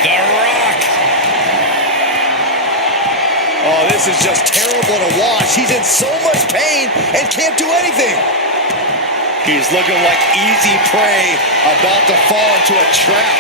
The Rock. Oh, this is just terrible to watch. He's in so much pain and can't do anything. He's looking like easy prey, about to fall into a trap.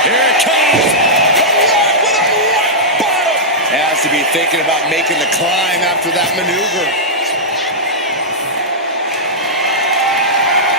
Here it comes. With a rock bottom. Has to be thinking about making the climb after that maneuver.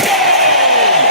Boom!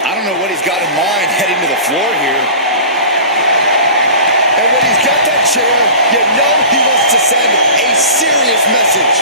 I don't know what he's got in mind heading to the floor here. And when he's got that chair, you know he wants to send a serious message.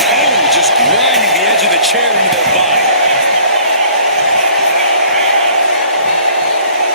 Oh, just grinding the edge of the chair into their body.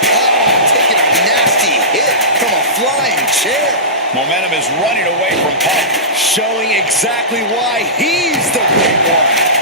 Oh, taking a nasty hit from a flying chair. Momentum is running away from Punk. Showing exactly why he's the great one.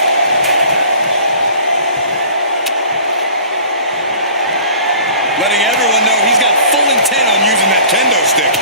Letting everyone know he's got full intent on using that kendo stick.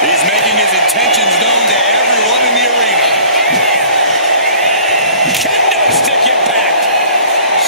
He's making his intentions known to everyone in the arena. Kendo stick impact.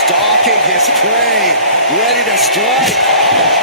Stalking his prey, ready to strike.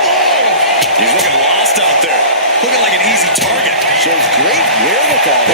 Oh! He's looking lost out there. Looking like an easy target. Shows great wherewithal.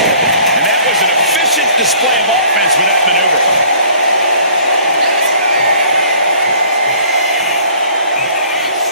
And that was an efficient display of offense with that maneuver.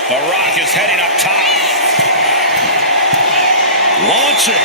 The Rock is heading up top. Launching.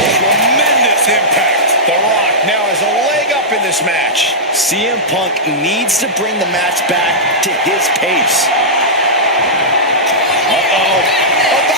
Tremendous impact. The Rock now has a leg up in this match. CM Punk needs to bring the match back to his pace. Uh-oh. About to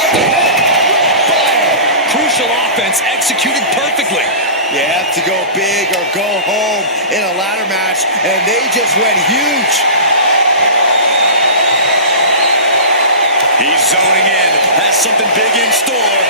Crucial offense executed perfectly. You have to go big or go home in a ladder match, and they just went huge. He's zoning in. Has something big in store.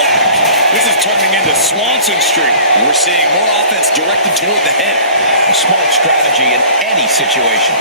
Whack! This is turning into Swanson Street. And we're seeing more offense directed toward the head. A smart strategy in any situation.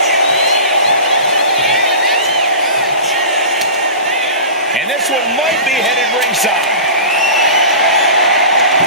And this one might be headed ringside.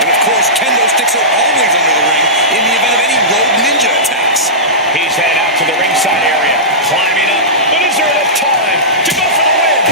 And of course, kendo sticks are always under the ring in the event of any rogue ninja attacks. He's headed out to the ringside area, climbing up. But is there enough time to go for the win?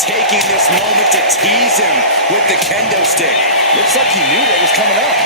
Taking this moment to tease him with the kendo stick. Looks like he knew what was coming up.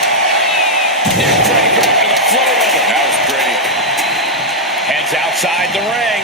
Neckbreaker to the floor of it. That was pretty. Heads outside the ring.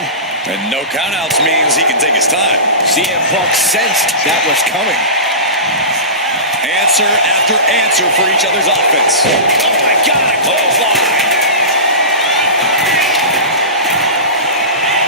And no countouts means he can take his time. CM Punk sensed that was coming. Answer after answer for each other's offense. Oh my God, a clothesline.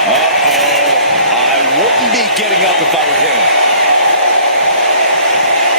I wouldn't be getting up if I were him.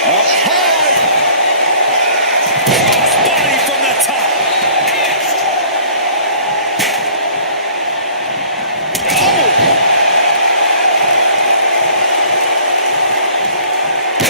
Up high. Body from the top.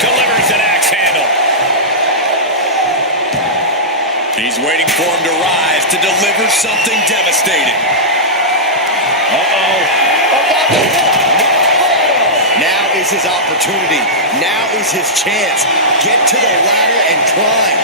Delivers an axe handle. He's waiting for him to rise to deliver something devastating. Now is his opportunity. Now is his chance. Get to the ladder and climb.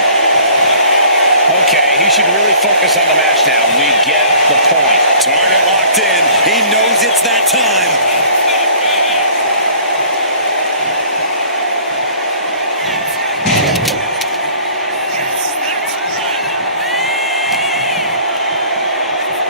Okay, he should really focus on the match now. We get the point. Target locked in. He knows it's that time.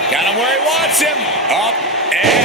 Got him where he wants him. Up and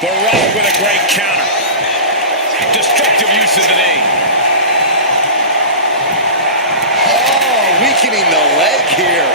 The Rock with a great counter. Destructive use of the knee. Oh, weakening the leg here.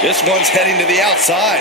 This one's heading to the outside.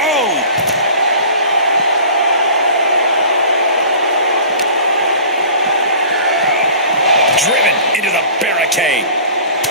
Oh! Driven into the barricade.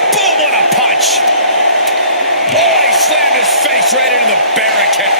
Boom, what a punch. Oh, he slammed his face right into the barricade.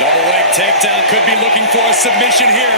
Double leg takedown, could be looking for a submission here.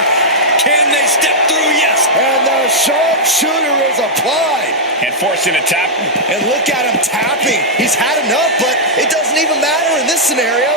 Can they step through? Yes. And the sharpshooter is applied. And forcing a tap. And look at him tapping. He's had enough, but it doesn't even matter in this scenario.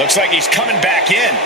Looks like he's coming back in.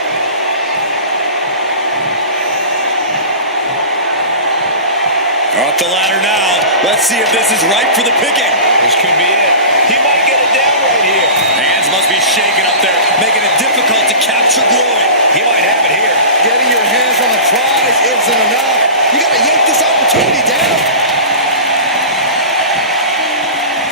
Off the ladder now. Let's see if this is ripe for the picking. This could be it. He might get it down right here. Hands must be shaking up there, making it difficult to capture glory. He might have it here. Getting your hands on the prize isn't enough. You got to yank this opportunity down.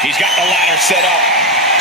He's got the ladder set up.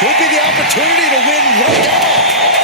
Could be the opportunity to win right now.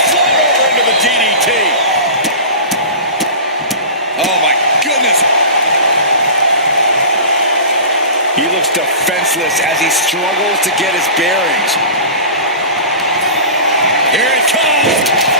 Fly over into the DDT. Oh my goodness. He looks defenseless as he struggles to get his bearings. Here it comes.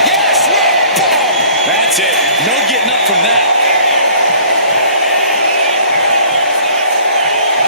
Yes, rock bottom. That's it. No getting up from that.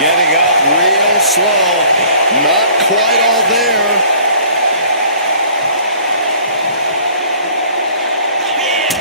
Getting up real slow. Not quite all there.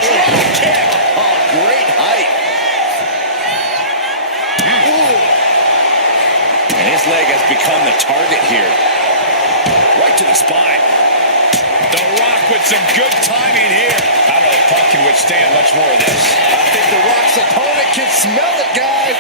Drop kick. Oh, great height. Ooh. And his leg has become the target here. Right to the spine. The Rock with some good timing here. I don't know if Punk can withstand much more of this. I think the Rock's opponent can smell it, guys.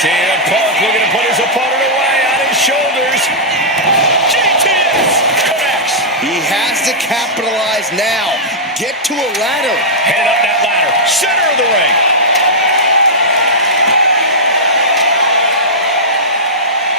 CM Punk looking to put his opponent away on his shoulders. GTS connects. He has to capitalize now. Get to a ladder. Headed up that ladder. Center of the ring.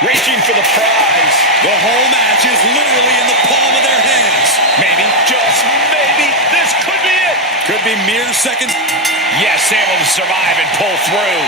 Reaching for the prize. The whole match is literally in the palm of their hands. Maybe, just maybe, this could be it. Could be mere seconds. Yes, able to survive and pull through.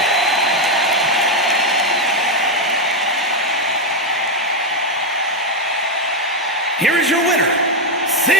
Here is your winner, CM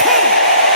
Punk.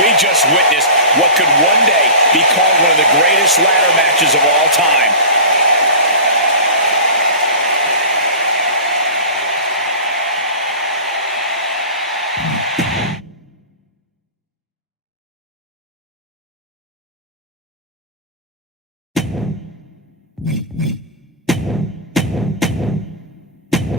We just witnessed what could one day be called one of the greatest ladder matches of all time.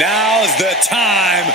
Now's the time.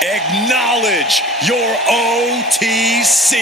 Acknowledge your OTC.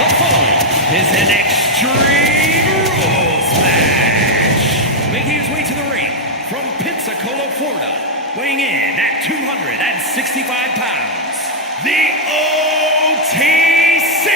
The following is an Extreme Rules match. Making his way to the ring from Pensacola, Florida, weighing in at 265 pounds, the OTC,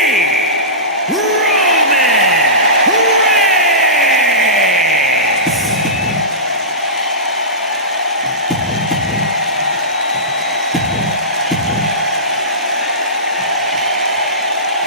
Roman Reigns.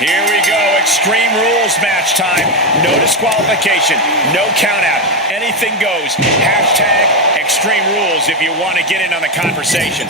Here we go, Extreme Rules match time. No disqualification, no count out. Anything goes. Hashtag Extreme Rules if you want to get in on the conversation.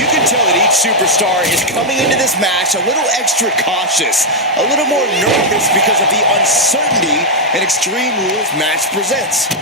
You can tell that each superstar is coming into this match a little extra cautious, a little more nervous because of the uncertainty an Extreme Rules match presents.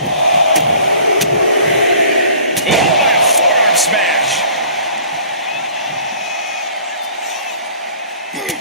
Oh, a forearm smash.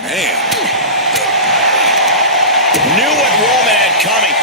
Man. Knew what Roman had coming.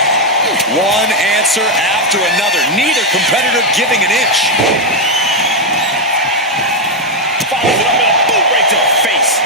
One answer after another. Neither competitor giving an inch. Follows it up with a boot right to the face.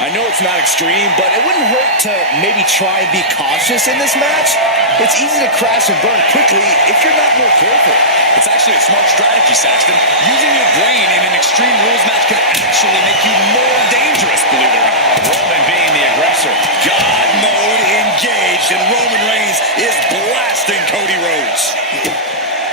I know it's not extreme, but it wouldn't hurt to maybe try and be cautious in this match. It's easy to crash and burn quickly if you're not more careful. It's actually a smart strategy, Saxton. Using your brain in an Extreme Rules match can actually make you more dangerous, believe it or not. Roman being the aggressor. God mode engaged, and Roman Reigns is blasting Cody Rhodes.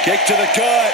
Kick to the gut.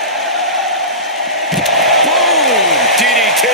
Boom! DDT.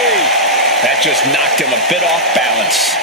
That just knocked him a bit off balance.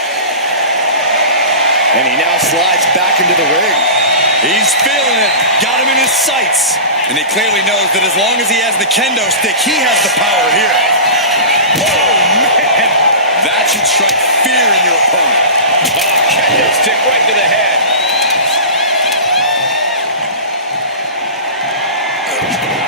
And he now slides back into the ring. He's feeling it. Got him in his sights. And he clearly knows that as long as he has the kendo stick, he has the power here. Oh, man. That should strike fear in your opponent. Oh, kendo stick right to the head.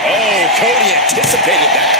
Oh, Cody anticipated that.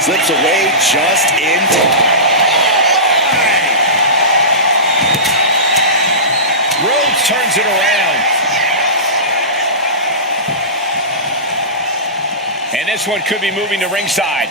Slips away just in time. Rhodes turns it around. And this one could be moving to ringside.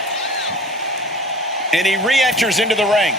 And he re-enters into the ring.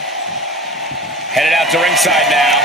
Headed out to ringside now.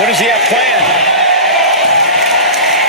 What does he have planned?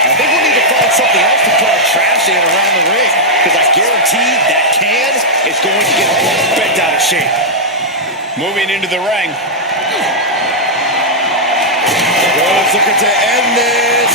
I think we need to find something else to put our trash in around the ring, because I guarantee that can is going to get bent out of shape. Moving into the ring. Rhodes looking to end this.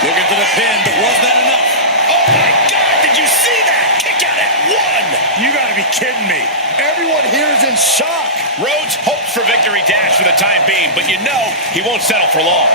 Looking for the pin, but was that enough? Oh my God, did you see that? Kick out at one. You gotta be kidding me. Everyone here is in shock. Rhodes hoped for victory dash for the time being, but you know he won't settle for long.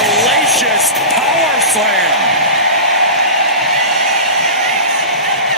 Hellacious power slam.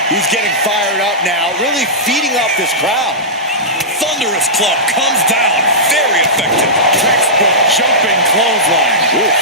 He's getting fired up now, really feeding off this crowd. Thunderous club comes down. Very effective. Textbook jumping clothesline. Oof.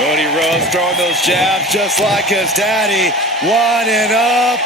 Cody Rhodes throwing those jabs just like his daddy. Winding up,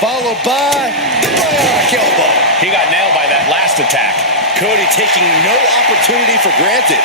followed by the bionic elbow. He got nailed by that last attack. Cody taking no opportunity for granted.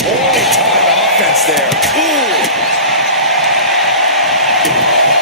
Only time offense there. Ooh.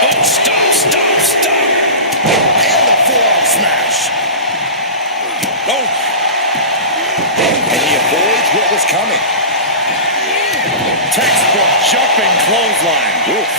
Oh, stop. And the forearm smash. Oh. And he avoids what was coming. Textbook jumping clothesline. Oof.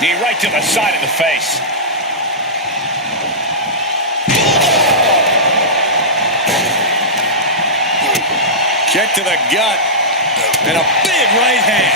Knee right to the side of the face. Kick to the gut. And a big right hand.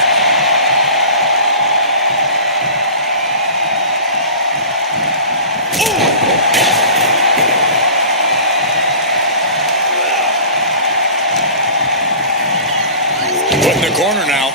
Put in the corner now.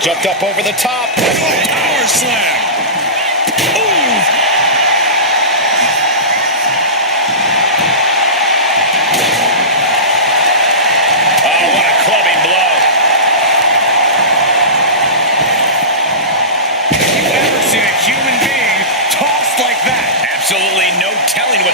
Jumped up over the top. Power slam.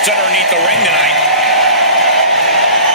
underneath the ring tonight.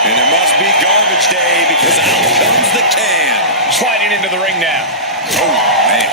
And it must be garbage day because out comes the can. Sliding into the ring now. Oh, man.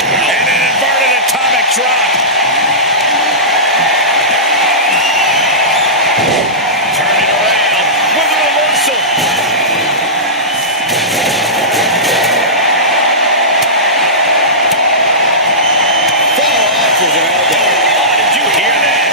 And an inverted atomic drop. Turn it around with a reversal. Fell off with an elbow. Oh, did you hear that?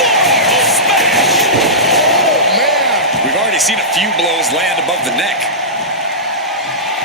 Forearm smash. Oh, man. We've already seen a few blows land above the neck.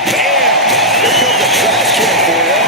Bam! Here comes a trash can for you.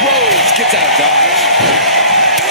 Rhodes gets out of dodge.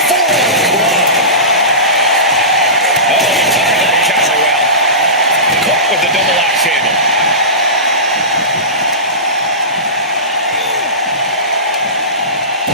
Forearm club. Oh, he timed that counter well. Caught with the double axe handle.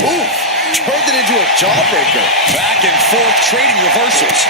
Oof! Turned it into a jawbreaker. Back and forth trading reversals.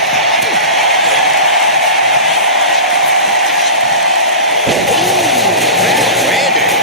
Landed.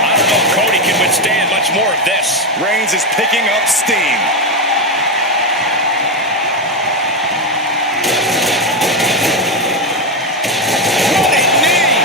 I don't know if Cody can withstand much more of this. Reigns is picking up steam. Running knee.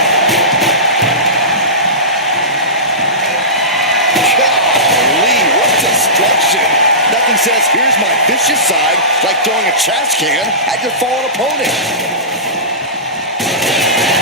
Golly, what destruction. Nothing says, here's my vicious side, like throwing a trash can at your fallen opponent.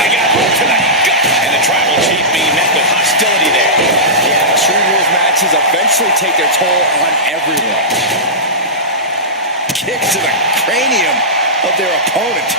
I got hooked to the gut. And the tribal chief being met with hostility there. Yeah, True Rules matches eventually take their toll on everyone. Kick to the cranium of their opponent.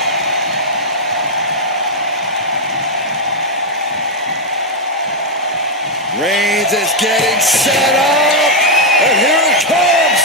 Reigns is getting set up, and here it comes.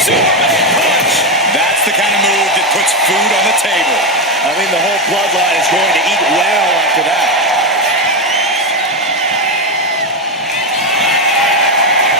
Superman punch. That's the kind of move that puts food on the table. I mean, the whole bloodline is going to eat well after that.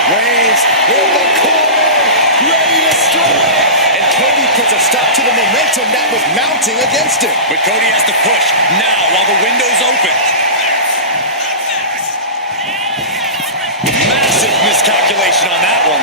Reigns in the corner, ready to strike. And Cody puts a stop to the momentum that was mounting against him. But Cody has to push now while the window's open. Massive miscalculation on that one.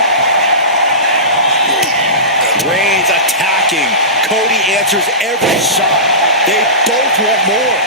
Reigns attacking. Cody answers every shot. They both want more.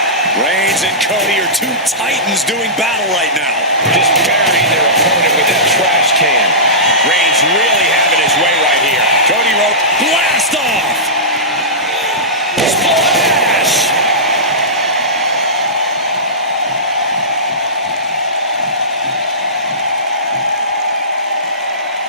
Reigns and Cody are two titans doing battle right now. Just burying their opponent with that trash can. Reigns really having his way right here. Cody wrote, blast off! Splash!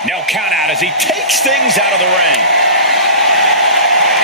No count out as he takes things out of the ring.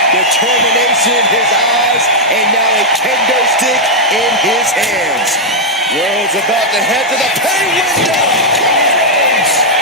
Determination in his eyes, and now a kendo stick in his hands. Rhodes about to head to the pay window.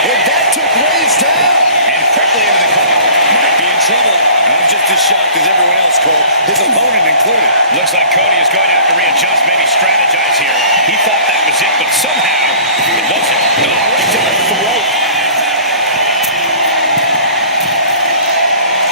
And that took Reigns down. And quickly into the cover. Might be in trouble. I'm just as shocked as everyone else, Cole. His opponent included. Looks like Cody is going to have to readjust, maybe strategize here. He thought that was it, but somehow it wasn't. No, right to the throat.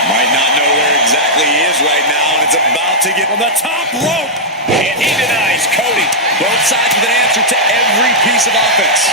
Might not know where exactly he is right now, and it's about to get on the top rope. And he denies Cody. Both sides with an answer to every piece of offense.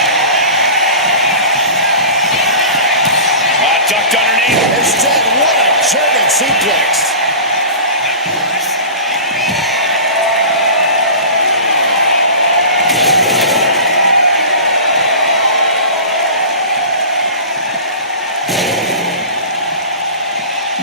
Ducked underneath. Instead, what a German suplex.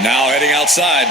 Now heading outside.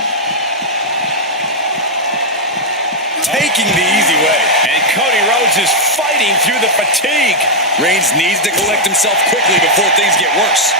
Taking the easy way. And Cody Rhodes is fighting through the fatigue. Reigns needs to collect himself quickly before things get worse.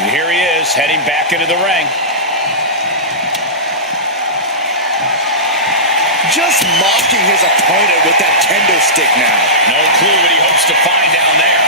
And here he is, heading back into the ring. Just mocking his opponent with that kendo stick now. No clue what he hopes to find down there.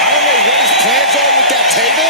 I don't know what his plans are with that table,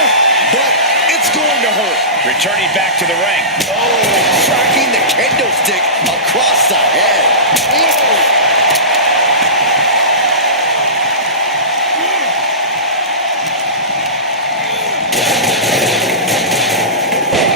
but it's going to hurt. Returning back to the ring. Oh, tracking the kendo stick across the head. Oh.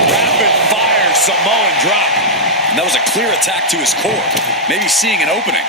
Rapid And that was a clear attack to his core. Maybe seeing an opening.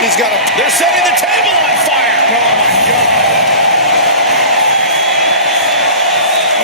He's got a... They're setting the table on fire. Oh, my God.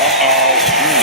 Uh-oh.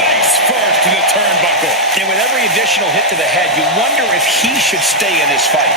Face first to the turnbuckle. And with every additional hit to the head, you wonder if he should stay in this fight.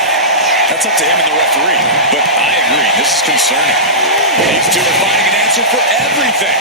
That's up to him and the referee. But I agree, this is concerning. These two are finding an answer for everything.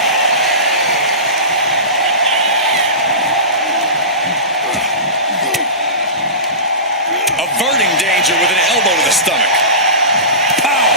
Averting danger with an elbow to the stomach. Pow!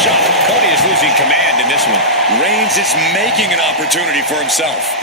Shot. Cody is losing command in this one. Reigns is making an opportunity for himself.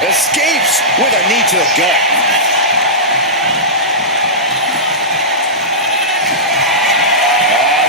Escapes with a knee to the gut.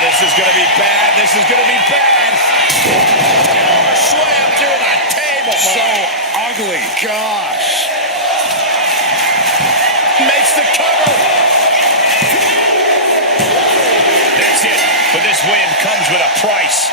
This is going to be bad. This is going to be bad. Slam through the table. So ugly. Gosh. Makes the cover. That's it. But this win comes with a price.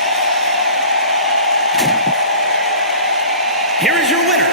Here is your winner,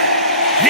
the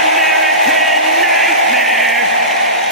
American Nightmare,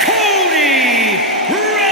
Cody Rhodes.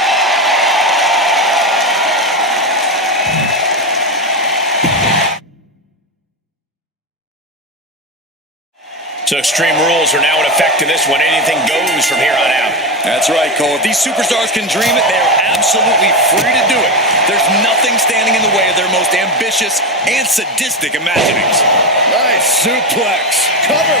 So Extreme Rules are now in effect in this one. Anything goes from here on out. That's right, Cole. If these superstars can dream it, they are absolutely free to do it. There's nothing standing in the way of their most ambitious and sadistic imaginings. Nice suplex. Cover.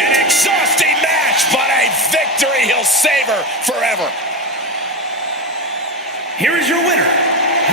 An exhausting match, but a victory he'll savor forever. Here is your winner,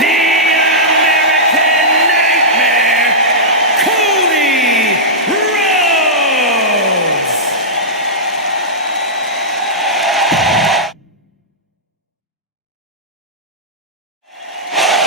the American Nightmare, Cody Rhodes.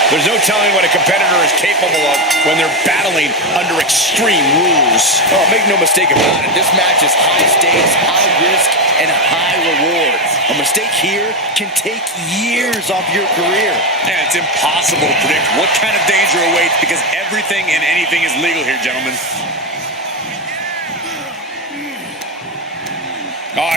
There's no telling what a competitor is capable of when they're battling under Extreme Rules. Oh, make no mistake about it. This match is high stakes, high risk, and high reward. A mistake here can take years off your career. And it's impossible to predict what kind of danger awaits because everything and anything is legal here, gentlemen.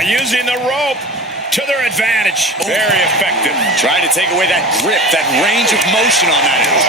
Using the rope to their advantage. Very effective. Trying to take away that grip, that range of motion on that end.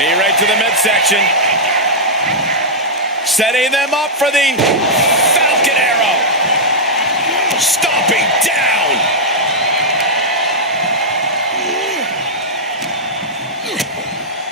Knee right to the midsection. Setting them up for the Falcon Arrow. Stomping down.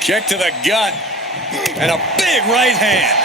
Kick to the gut. And a big right hand.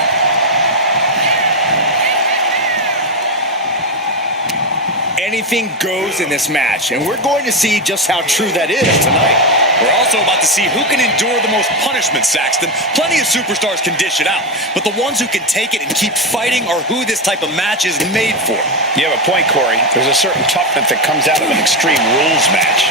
Anything goes in this match, and we're going to see just how true that is tonight. We're also about to see who can endure the most punishment, Saxton. Plenty of superstars can dish it out, but the ones who can take it and keep fighting are who this type of match is made for. You have a point, Corey. There's a certain toughness that comes out of an Extreme Rules match.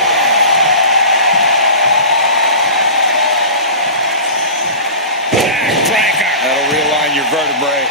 Backbreaker. That'll realign your vertebrae.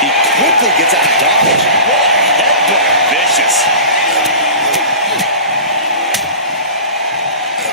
He quickly gets out of dodge. What a headbutt. Vicious.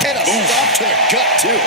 And a stop to the gut, too.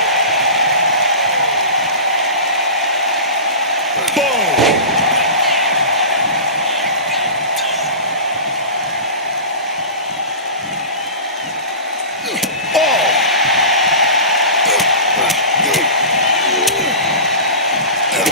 Boom.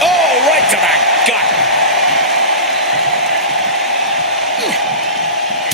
Oh, right to the gut.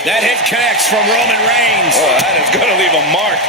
That hit connects from Roman Reigns. Oh, that is going to leave a mark.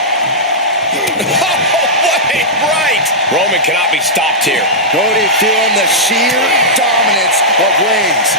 Wait, right. Roman cannot be stopped here. Cody feeling the sheer dominance of Reigns.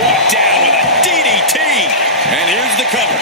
Walk down with a DDT. And here's the cover.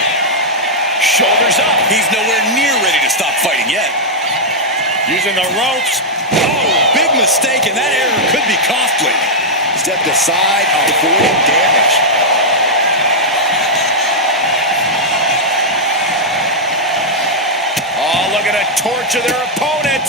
Shoulders up. He's nowhere near ready to stop fighting yet. Using the ropes. Oh, big mistake, and that error could be costly. Stepped aside, avoiding damage. Oh, look at it torture their opponent.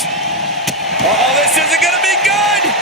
Oh, this isn't going to be good.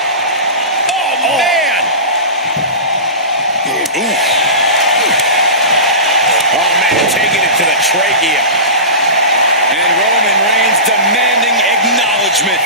Oh, man.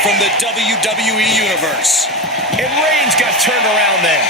from the WWE Universe. And Reigns got turned around there.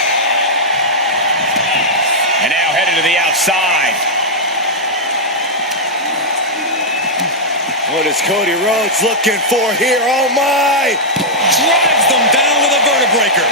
And now headed to the outside. What is Cody Rhodes looking for here? Oh, my! Drives them down with a vertebreaker.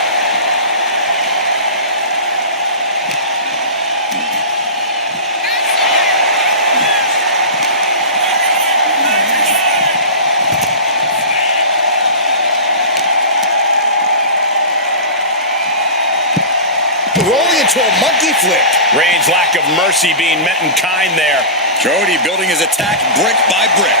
Rolling into a monkey flip. Reigns' lack of mercy being met in kind there. Cody building his attack brick by brick.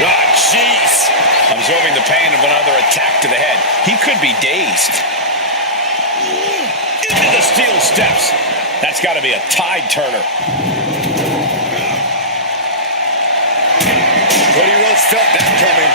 God, jeez. Absorbing the pain of another attack to the head. He could be dazed. Into the steel steps. That's got to be a tide turner. Cody Rhodes felt that coming.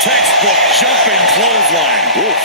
Textbook jumping clothesline. Oof.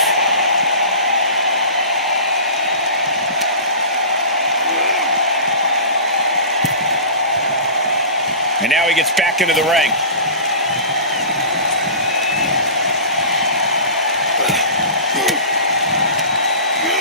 And now he gets back into the ring.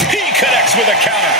He connects with a counter.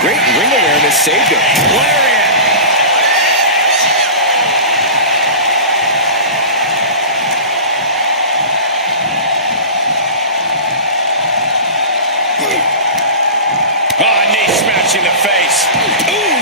Great ring awareness saved him. Lariat. Knee smash in the face. Ooh!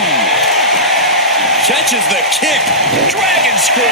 Catches the kick. Dragon screw.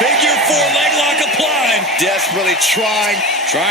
Figure four leg lock applied. Desperately trying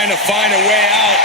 to find a way out.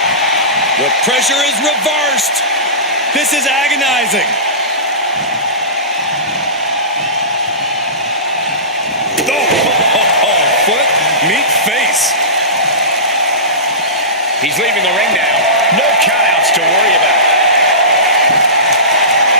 The pressure is reversed. This is agonizing. Foot meet face. He's leaving the ring now. No countouts to worry about.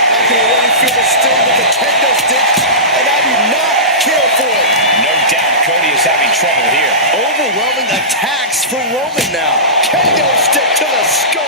I can already feel the sting with the kendo stick, and I do not care for it. No doubt Cody is having trouble here. Overwhelming attacks for Roman now. Kendo stick to the skull.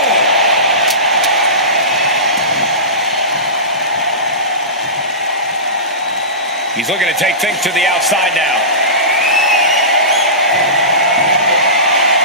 Oh. He's looking to take things to the outside now.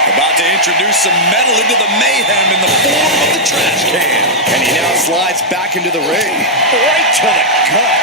About to introduce some metal into the mayhem in the form of the trash can. And he now slides back into the ring. Right to the gut.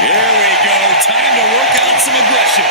Here we go. Time to work out some aggression.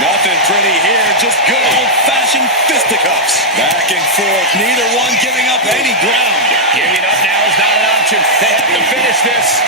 Nothing pretty here. Just good old-fashioned fisticuffs. Back and forth. Neither one giving up any ground. Giving up now is not an option. They have to finish this.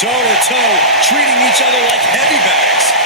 Toe-to-toe. Treating each other like heavy bags.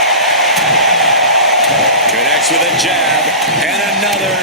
Connects with a jab and another.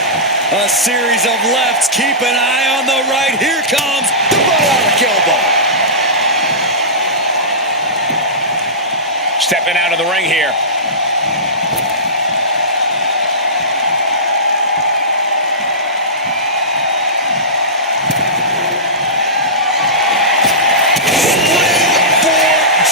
A series of lefts. Keep an eye on the right. Here comes The bionic elbow. Stepping out of the ring here.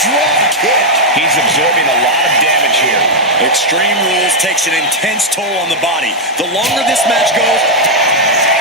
Drop kick. He's absorbing a lot of damage here. Extreme Rules takes an intense toll on the body. The longer this match goes,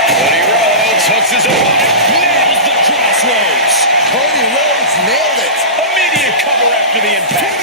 Cody Rhodes hooks his opponent, nails the crossroads. Cody Rhodes nailed it. Immediate cover after the impact.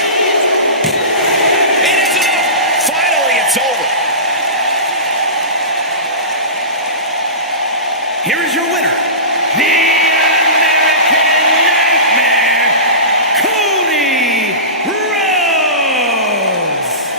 It is enough. Finally, it's over. Here is your winner, the American Nightmare, Cody Rhodes.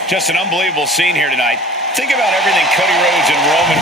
Just an unbelievable scene here tonight. Think about everything Cody Rhodes and Roman...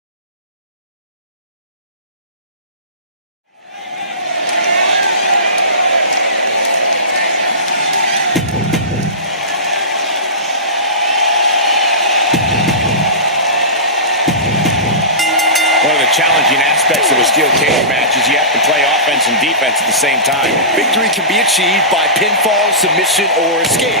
challenging aspects of a steel cage match is you have to play offense and defense at the same time. Victory can be achieved by pinfall, submission, or escape.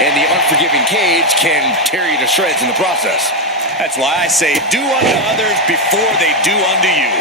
And the unforgiving cage can tear you to shreds in the process. That's why I say do unto others before they do unto you,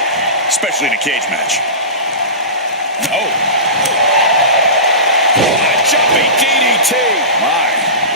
especially in a cage match. Oh. A jumping DDT. My.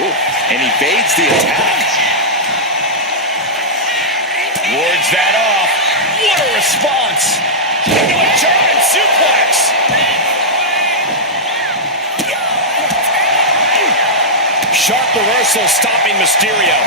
Ooh. And evades the attack. Wards that off. What a response. Into a German suplex. Sharp reversal stopping Mysterio.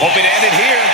Hoping to end it here.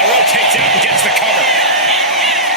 Rotates out and gets the cover.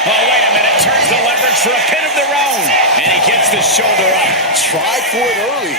Oh, wait a minute. Turns the leverage for a pin of their own. And he gets the shoulder up. Tried for it early.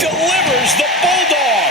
Delivers the Bulldog.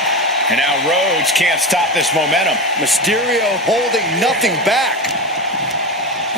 And now Rhodes can't stop this momentum. Mysterio holding nothing back.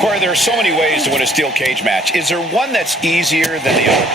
Corey, there are so many ways to win a steel cage match. Is there one that's easier than the other?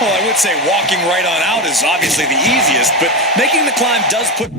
Well, I would say walking right on out is obviously the easiest, but making the climb does put...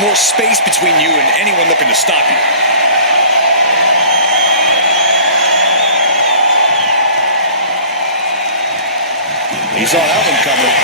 more space between you and anyone looking to stop you. He saw that one coming.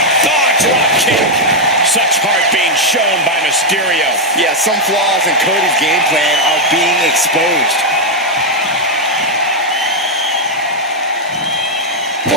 Drop kick. Such heart being shown by Mysterio. Yeah, some flaws in Cody's game plan are being exposed.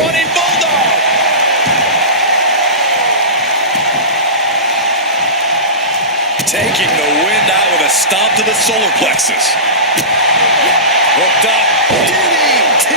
Running Bulldog. Taking the wind out with a stomp to the solar plexus. Hooked up. DDT.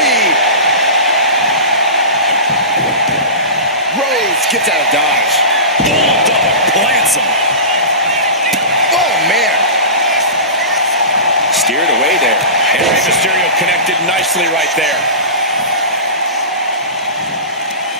Rhodes gets out of dodge. Bulldog plants him. Oh, man. Steered away there. And Rey Mysterio connected nicely right there.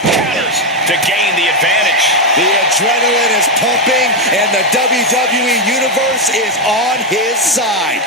Counters to gain the advantage. The adrenaline is pumping, and the WWE Universe is on his side.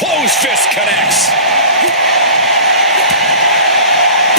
Closed fist connects.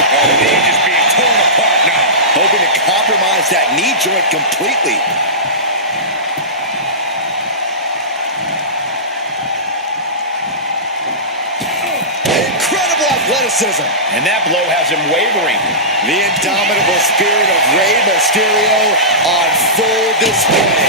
Oh, the knee just being torn apart now. Hoping to compromise that knee joint completely. Incredible athleticism. And that blow has him wavering. The indomitable spirit of Rey Mysterio on full display.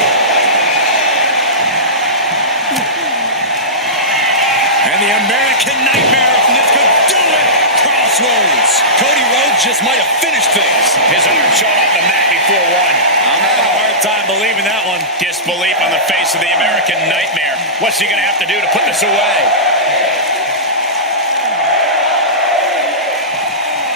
And the American Nightmare, this could do it. Crossroads. Cody Rhodes just might have finished things. His arm shot off the mat before one. I'm having a hard time believing that one. Disbelief on the face of the American Nightmare. What's he going to have to do to put this away?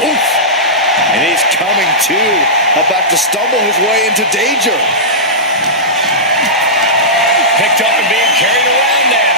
Oof. And he's coming to, about to stumble his way into danger. Picked up and being carried around now.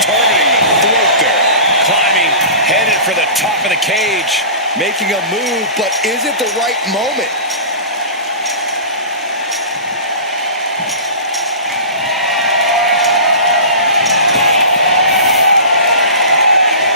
Targeting the throat there. Climbing, headed for the top of the cage. Making a move, but is it the right moment?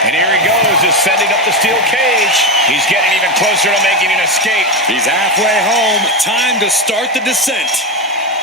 And here he goes, ascending up the steel cage. He's getting even closer to making an escape. He's halfway home. Time to start the descent.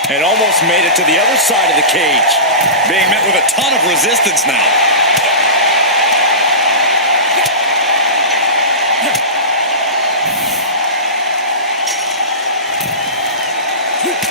And almost made it to the other side of the cage. Being met with a ton of resistance now.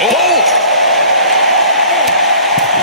Oh!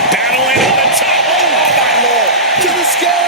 Battling on the top. Oh, my Lord. To the sky.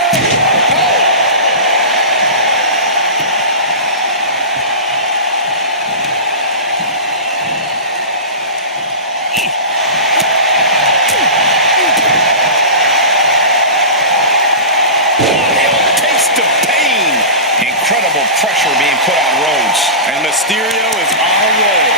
Mysterio is on a roll.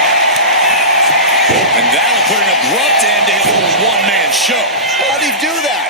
And that'll put an abrupt end to his little one-man show. How'd he do that?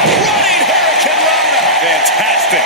Running Hurricane Rana. Fantastic.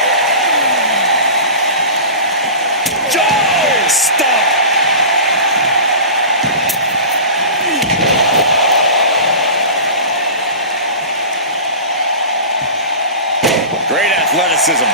Joe stop. Great athleticism.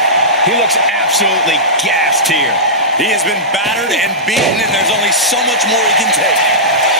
He looks absolutely gassed here. He has been battered and beaten, and there's only so much more he can take.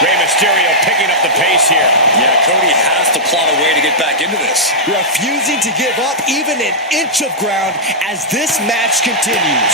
Rey Mysterio picking up the pace here. Yeah, Cody has to plot a way to get back into this. Refusing to give up even an inch of ground as this match continues.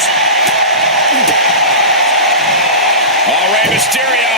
Oh, Rey Mysterio.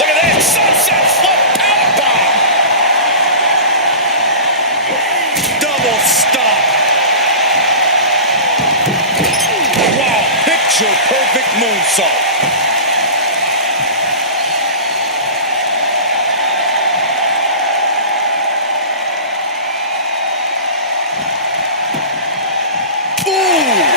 Look at this. Sunset flip powerbomb. Double stop. Wow, picture-perfect moonsault.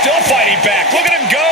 Still fighting back. Look at him go.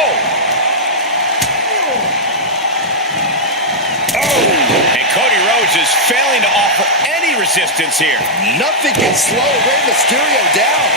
Oh, and Cody Rhodes is failing to offer any resistance here. Nothing can slow Rey Mysterio down.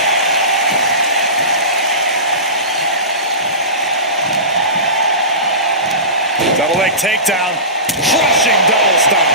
Double leg takedown. Crushing double stomp.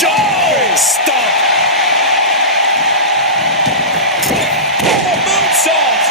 Joe stop. Oh, moonsault.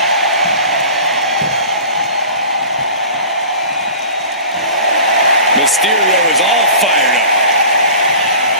Mysterio is all fired up.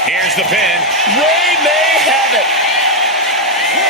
Here's the pin. Rey may have it.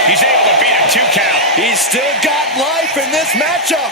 He's able to beat a 2 count. He's still got life in this matchup.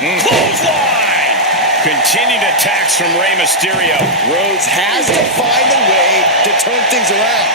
Clothesline. Continued attacks from Rey Mysterio. Rhodes has to find a way to turn things around.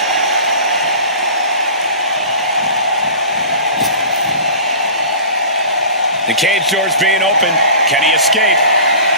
The cage door's being opened. Can he escape?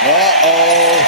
Uh-oh.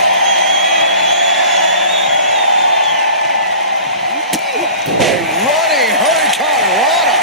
A running Hurricane Rana.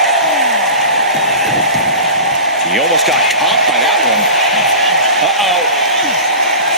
He almost got caught by that one. Uh-oh.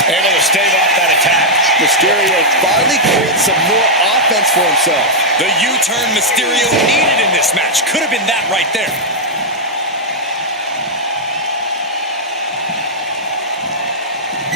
Able to stave off that attack. Mysterio finally creates some more offense for himself. The U-turn Mysterio needed in this match. Could have been that right there.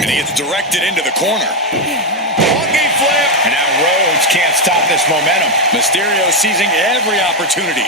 And he gets directed into the corner. Monkey flip. And now Rhodes can't stop this momentum. Mysterio seizing every opportunity.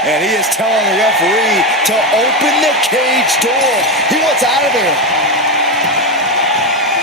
And he is telling the referee to open the cage door. He wants out of there.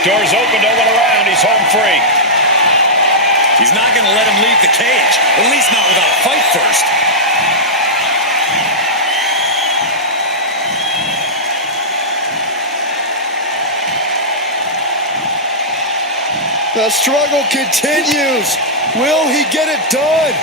Door's open, no one around. He's home free. He's not going to let him leave the cage. At least not without a fight first. The struggle continues. Will he get it done?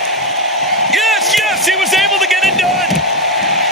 Yes, he was able to get it done.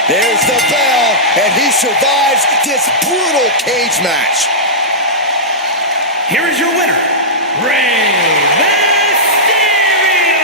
There's the bell, and he survives this brutal cage match. Here is your winner, Rey Mysterio.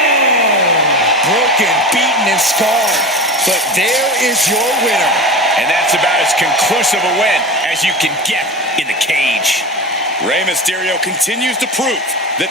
Broken, beaten, and scarred. But there is your winner. And that's about as conclusive a win as you can get in the cage. Rey Mysterio continues to prove that...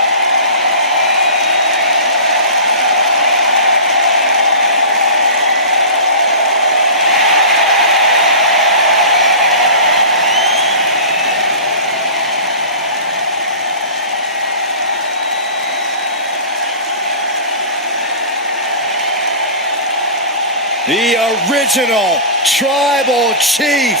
The original tribal chief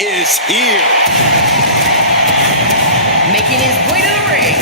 is here. Making his way to the ring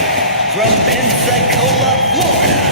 from Pensacola, Florida,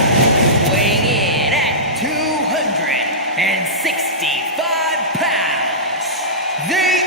weighing in at 265 pounds, the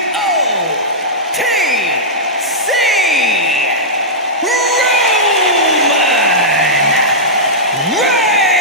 OTC Roman Reigns!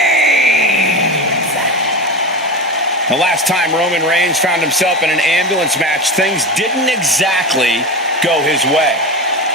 The last time Roman Reigns found himself in an ambulance match, things didn't exactly go his way.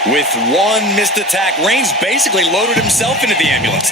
With one missed attack, Reigns basically loaded himself into the ambulance.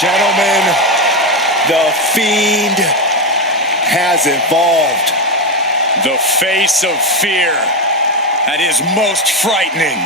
Gentlemen, the Fiend has evolved. The face of fear at his most frightening.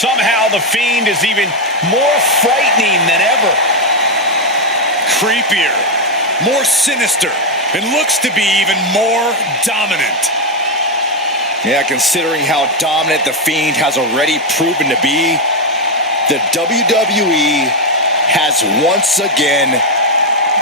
Somehow the Fiend is even more frightening than ever. Creepier, more sinister, and looks to be even more dominant. Yeah, considering how dominant the Fiend has already proven to be, the WWE has once again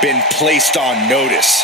been placed on notice.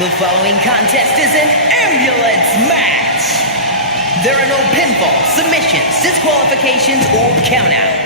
The following contest is an ambulance match. There are no pinfalls, submissions, disqualifications, or countout.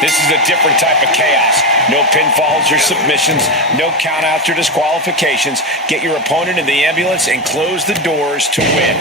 This is a different type of chaos. No pinfalls or submissions, no countouts or disqualifications. Get your opponent in the ambulance and close the doors to win.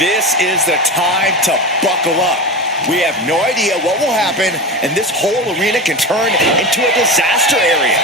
This is the time to buckle up. We have no idea what will happen, and this whole arena can turn into a disaster area.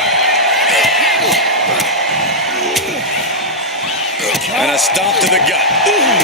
And a stomp to the gut. Ooh,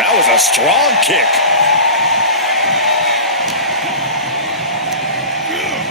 that was a strong kick.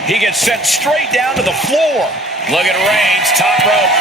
He gets sent straight down to the floor. Look at Reigns, top rope.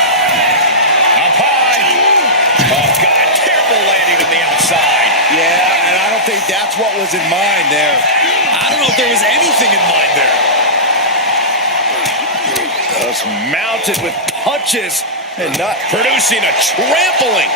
Up high. Oh, God, careful landing on the outside. Yeah, and I don't think that's what was in mind there. I don't know if there was anything in mind there. Just mounted with punches and not Producing a trampling.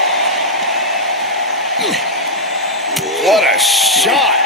what a shot.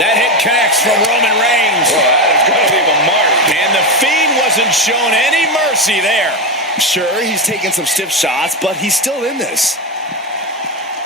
That hit connects from Roman Reigns. Oh, that is going to leave a mark. And the Fiend wasn't shown any mercy there. Sure, he's taking some stiff shots, but he's still in this.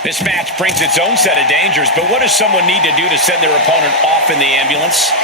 This match brings its own set of dangers, but what does someone need to do to send their opponent off in the ambulance?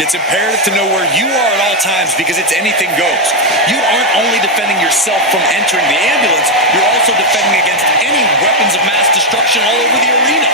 It's imperative to know where you are at all times because it's anything goes. You aren't only defending yourself from entering the ambulance, you're also defending against any weapons of mass destruction all over the arena.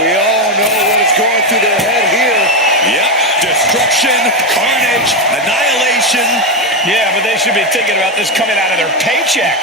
We all know what is going through their head here. Yep, destruction, carnage, annihilation. Yeah, but they should be thinking about this coming out of their paycheck.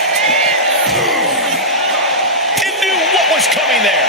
was coming there.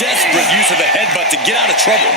Desperate use of the headbutt to get out of trouble.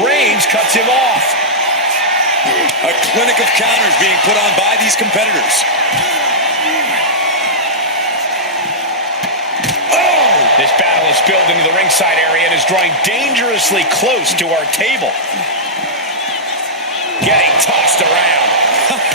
Reigns cuts him off. A clinic of counters being put on by these competitors. This battle is spilled into the ringside area and is drawing dangerously close to our table. Getting tossed around.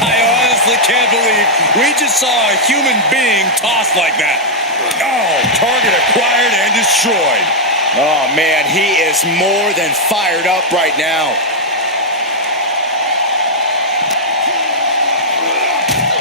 I honestly can't believe we just saw a human being tossed like that. Oh, target acquired and destroyed. Oh, man, he is more than fired up right now.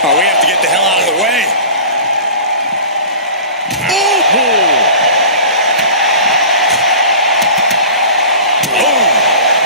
Oh, we have to get the hell out of the way.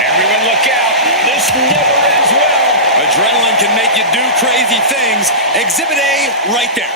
Everyone look out. This never ends well. Adrenaline can make you do crazy things. Exhibit A right there.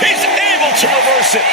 He's able to reverse it.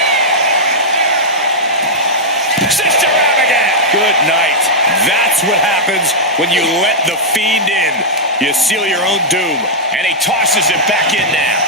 Sister Abigail. Good night. That's what happens when you let the Fiend in. You seal your own doom. And he tosses it back in now.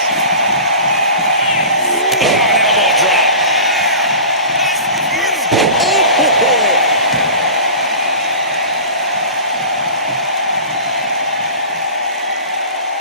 An elbow drop.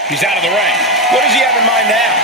He's out of the ring. What does he have in mind now?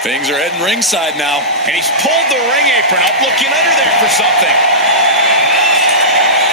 Things are heading ringside now. And he's pulled the ring apron up, looking under there for something.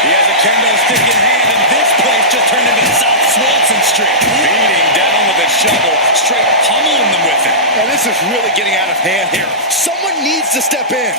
He has a kendo stick in hand, and this place just turned into South Swanson Street. Beating down with a shovel, straight pummeling them with it. Now, this is really getting out of hand here. Someone needs to step in.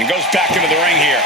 And goes back into the ring here.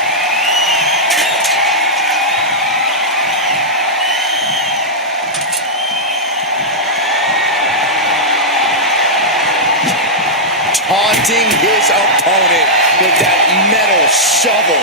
Taunting his opponent with that metal shovel.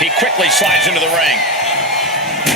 He quickly slides into the ring.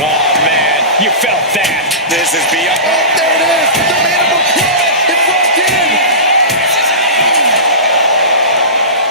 Oh, man, you felt that. This is beyond. Oh, there it is. The mandible claw. It's locked in.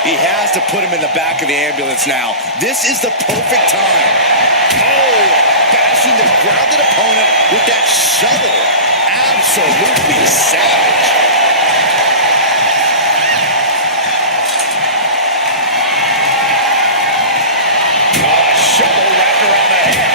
He has to put him in the back of the ambulance now. This is the perfect time. Oh, bashing the grounded opponent with that shovel. Absolutely savage. Shovel wrapped around the head.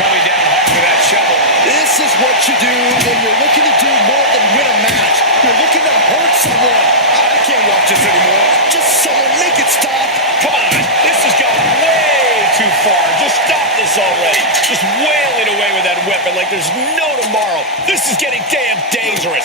Coming down hard with that shovel. This is what you do when you're looking to do more than win a match. You're looking to hurt someone. I can't watch this anymore. Just someone make it stop. Come on. This has gone way too far. Just stop this already. Just wailing away with that weapon like there's no tomorrow. This is getting damn dangerous.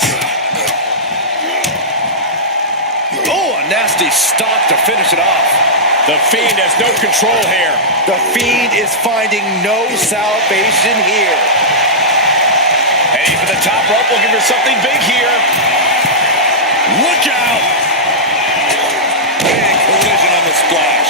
Oh, a nasty stop to finish it off. The Fiend has no control here. The Fiend is finding no salvation here. Heading for the top rope, looking for something big here. Look out! Big collision on the splash.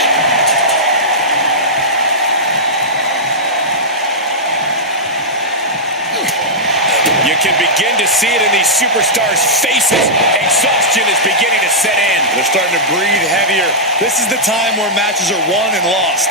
You can begin to see it in these superstars' faces. Exhaustion is beginning to set in. They're starting to breathe heavier. This is the time where matches are won and lost.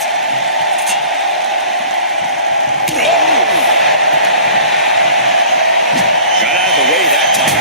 Got out of the way that time.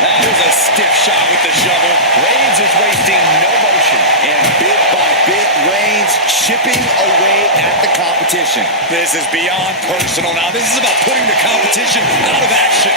That was a stiff shot with the shovel. Reigns is wasting no motion. And bit by bit, Reigns chipping away at the competition. This is beyond personal now. This is about putting the competition out of action.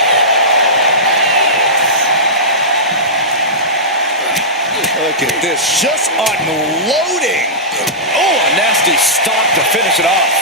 Look at this, just unloading. Oh, a nasty stop to finish it off.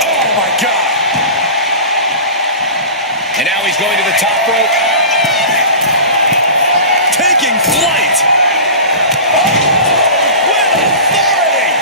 Oh, my God. And now he's going to the top rope. Taking flight. With authority.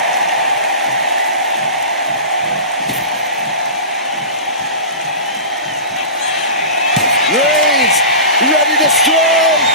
Reigns, ready to strike.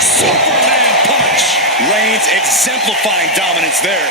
Superman punch. Reigns exemplifying dominance there.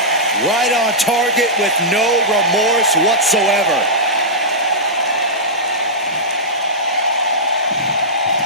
Right on target with no remorse whatsoever.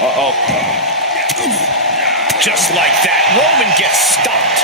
Uh-oh. Just like that, Roman gets stopped.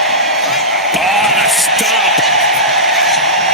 Ah, stop.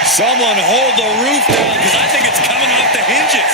Someone hold the roof down, because I think it's coming off the hinges.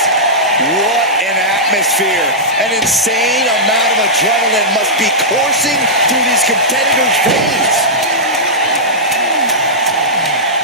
What an atmosphere. An insane amount of adrenaline must be coursing through these competitors' veins.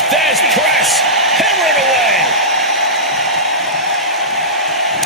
There's press. Hammer it away.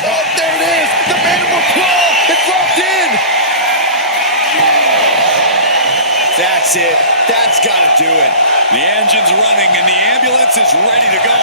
Oh, there it is. The mandible claw. It's locked in. That's it. That's got to do it. The engine's running and the ambulance is ready to go.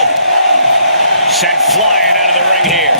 Sent flying out of the ring here.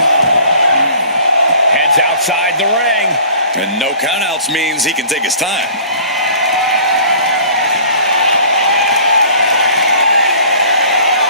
Heads outside the ring. And no countouts means he can take his time.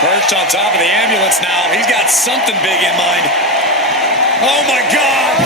Perched on top of the ambulance now. He's got something big in mind. Oh my God!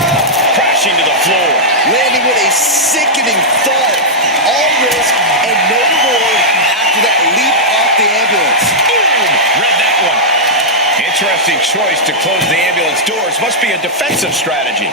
Crashing to the floor. Landing with a sickening thud. All risk and no reward after that leap off the ambulance. Boom! Read that one. Interesting choice to close the ambulance doors. Must be a defensive strategy.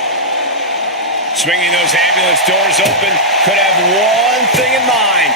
Swinging those ambulance doors open could have one thing in mind.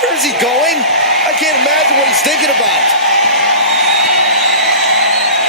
Where's he going? I can't imagine what he's thinking about.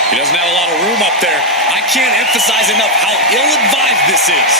He doesn't have a lot of room up there. I can't emphasize enough how ill-advised this is.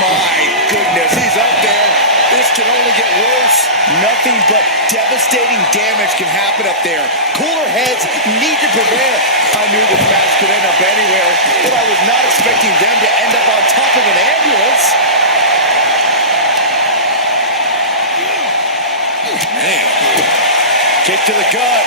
My goodness, he's up there. This can only get worse. Nothing but devastating damage can happen up there. Cooler heads need to prevail. I knew this match could end up anywhere, but I was not expecting them to end up on top of an ambulance. Man. Kick to the gut.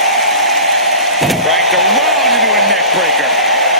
Cranked around into a neck breaker.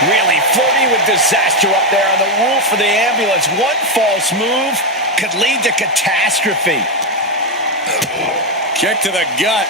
Really flirting with disaster up there on the roof of the ambulance. One false move could lead to catastrophe. Kick to the gut.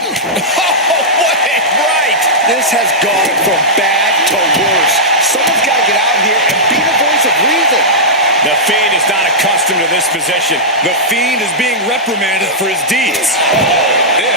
Oh, wait, right. This has gone from bad to worse. Someone's got to get out here and be the voice of reason. The Fiend is not accustomed to this position. The Fiend is being reprimanded for his deeds.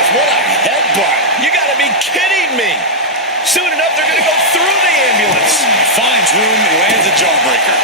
What a headbutt. You gotta be kidding me. Soon enough, they're gonna go through the ambulance. Finds room, lands a jawbreaker.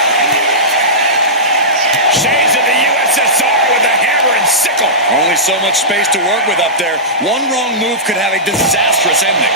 Shades of the USSR with a hammer and sickle. Only so much space to work with up there. One wrong move could have a disastrous ending.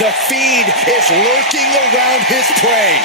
The Fiend is lurking around his prey.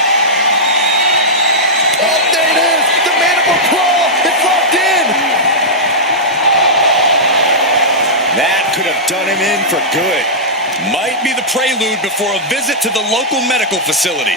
Oh, there it is. The mandible claw. It's locked in. That could have done him in for good. Might be the prelude before a visit to the local medical facility.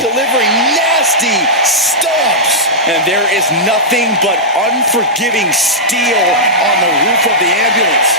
Delivering nasty stomps. And there is nothing but unforgiving steel on the roof of the ambulance.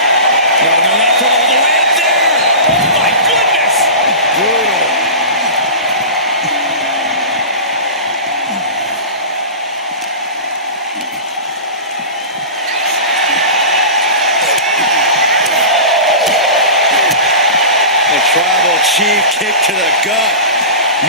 No, not from all the way up there. Oh, my goodness. Brutal. The tribal chief kick to the gut,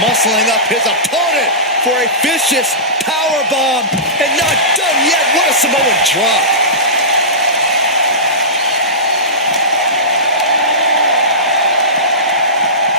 muscling up his opponent for a vicious powerbomb, and not done yet. What a Samoan drop.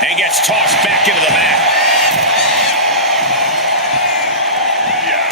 And gets tossed back into the mat.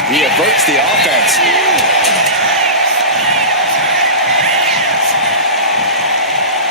He averts the offense.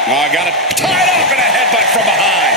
Oh, got it tied off in a headbutt from behind.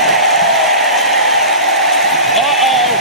Uh-oh.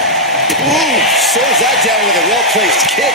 Ooh, slows that down with a well-placed kick.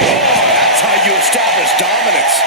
Oh, that's how you establish dominance.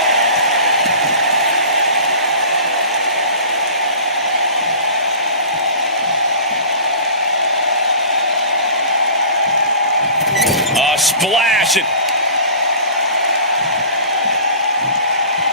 A splash.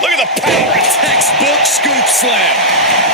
Look at the power. A textbook scoop slam.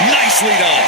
Nicely done.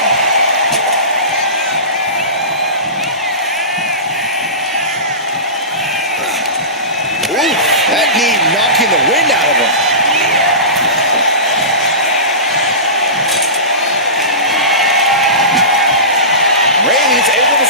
Ooh, that knee knocking the wind out of him.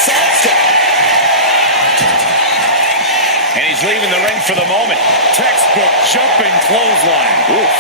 sidestep. And he's leaving the ring for the moment. Textbook jumping clothesline. Oof.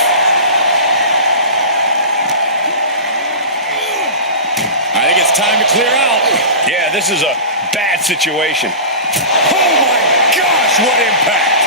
I think it's time to clear out. Yeah, this is a bad situation. Oh my gosh, what impact.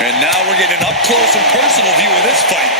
And now we're getting an up-close and personal view of this fight.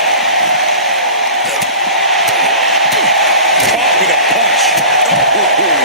Caught with a punch.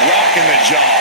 Rocking the jaw.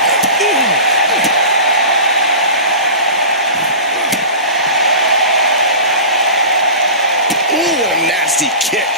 Ooh, what a nasty kick.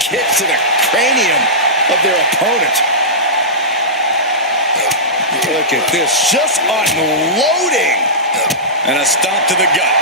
Kick to the cranium of their opponent. Look at this, just unloading. And a stomp to the gut.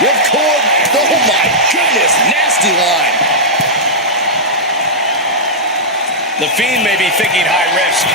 Ripcord, oh my goodness, nasty line. The Fiend may be thinking high risk.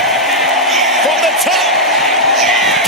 From the top.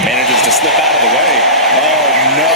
Manages to slip out of the way. Oh no,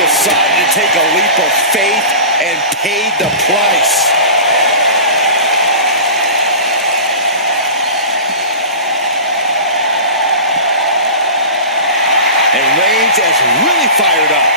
decided to take a leap of faith and paid the price. And Reigns is really fired up.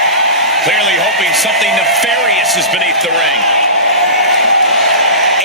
Clearly hoping something nefarious is beneath the ring.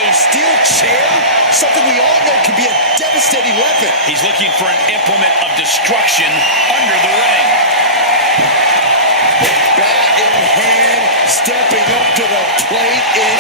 A steel chair? Something we all know can be a devastating weapon. He's looking for an implement of destruction under the ring. Bat in hand, stepping up to the plate in.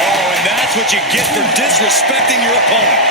Oh, and that's what you get for disrespecting your opponent.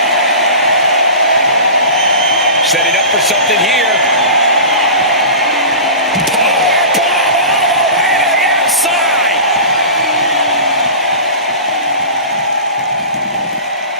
Setting up for something here.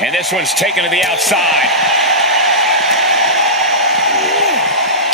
And this one's taken to the outside.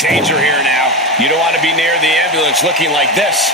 Danger here now. You don't want to be near the ambulance looking like this.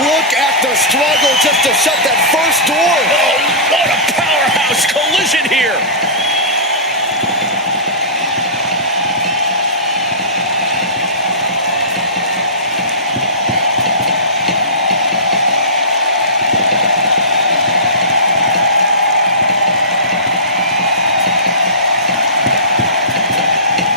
Look at the struggle just to shut that first door. Oh, what a powerhouse collision here.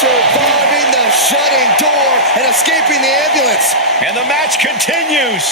Surviving the shutting door and escaping the ambulance. And the match continues.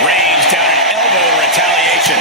Reigns down an elbow in retaliation.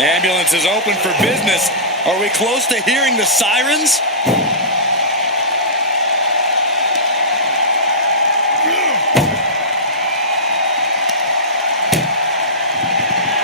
Ambulance is open for business. Are we close to hearing the sirens?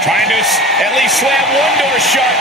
Trying to at least slam one door shut.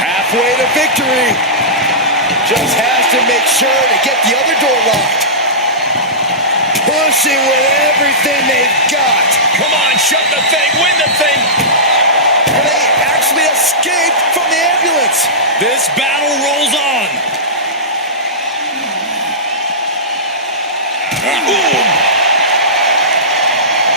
Halfway to victory. Just has to make sure to get the other door locked. Pushing with everything they've got. Come on, shut the thing, win the thing. And they actually escaped from the ambulance. This battle rolls on.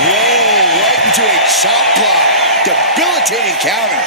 Right into a chop block. Debilitating counter.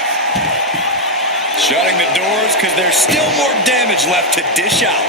Shutting the doors because there's still more damage left to dish out.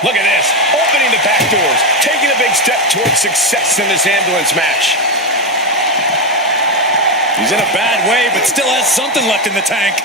Look at this, opening the back doors, taking a big step towards success in this ambulance match. He's in a bad way, but still has something left in the tank.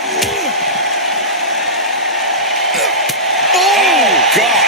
Oh, God.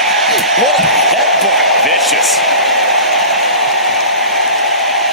What a headbutt. Vicious.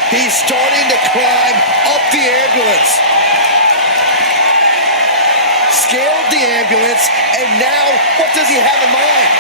He's starting to climb up the ambulance. Scaled the ambulance, and now what does he have in mind?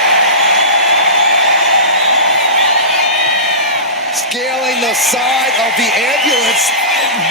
Scaling the side of the ambulance,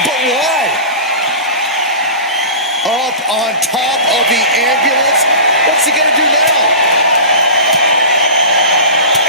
but why? Up on top of the ambulance? What's he gonna do now?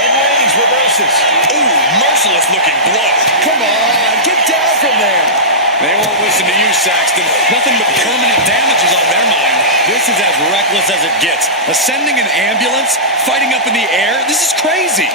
And Reigns reverses. Ooh, merciless looking blow. Come on, get down from there. They won't listen to you, Saxton. Nothing but permanent damages on their mind. This is as reckless as it gets. Ascending an ambulance, fighting up in the air, this is crazy.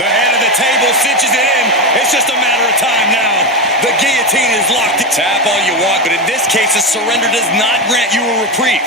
The head of the table cinches it in. It's just a matter of time now. The guillotine is locked. Tap all you want, but in this case, a surrender does not grant you a reprieve.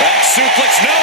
Back suplex, no.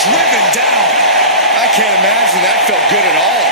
Driven down. I can't imagine that felt good at all.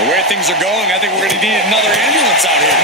The way things are going, I think we're going to need another ambulance out here.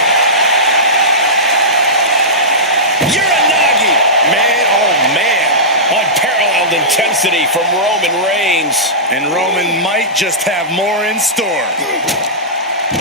Man, oh man. Unparalleled intensity from Roman Reigns. And Roman might just have more in store.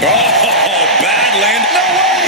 Oh, bad land. No way.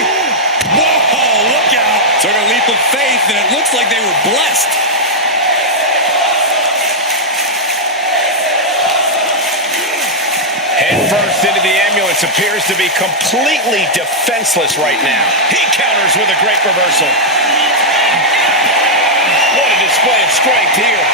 Whoa, look out. Took a leap of faith, and it looks like they were blessed. Head first into the ambulance, appears to be completely defenseless right now. He counters with a great reversal. What a display of strength here.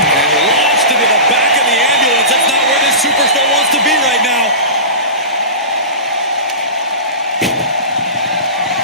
And launched into the back of the ambulance. That's not where this superstar wants to be right now.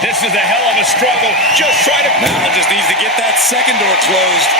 This is a hell of a struggle. Just try to... Now just needs to get that second door closed.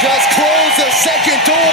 Just close the second door.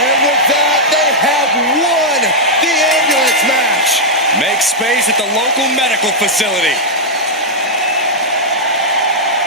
And with that, they have won the ambulance match. Make space at the local medical facility.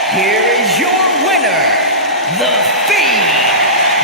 Here is your winner, the Fiend,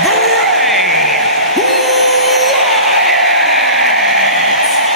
Bray Wyatt.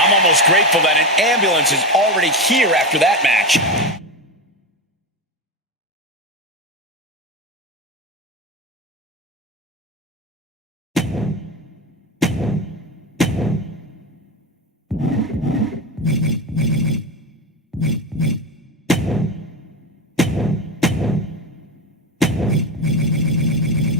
I'm almost grateful that an ambulance is already here after that match.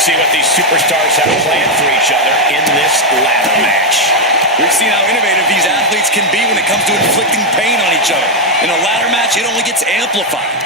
See what these superstars have planned for each other in this ladder match. We've seen how innovative these athletes can be when it comes to inflicting pain on each other. In a ladder match, it only gets amplified.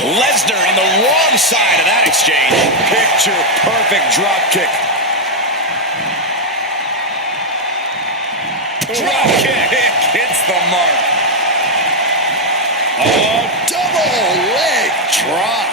Lesnar on the wrong side of that exchange. Picture perfect drop kick. Drop kick hits the mark. Double leg drop.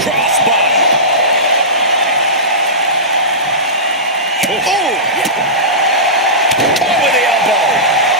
Crossbody. Oh, with the elbow.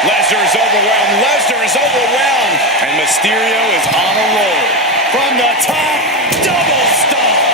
Lesnar is overwhelmed. Lesnar is overwhelmed. And Mysterio is on a roll. From the top, double stomp.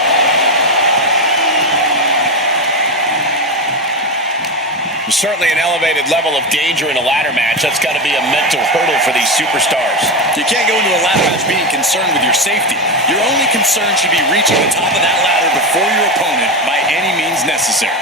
Certainly an elevated level of danger in a ladder match. That's got to be a mental hurdle for these superstars. You can't go into a ladder match being concerned with your safety. Your only concern should be reaching the top of that ladder before your opponent by any means necessary.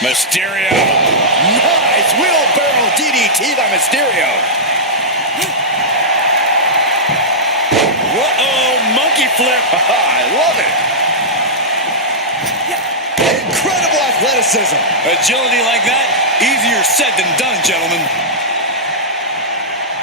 Mysterio. Nice wheelbarrow DDT by Mysterio. Whoa, monkey flip. I love it. Incredible athleticism. Agility like that, easier said than done, gentlemen.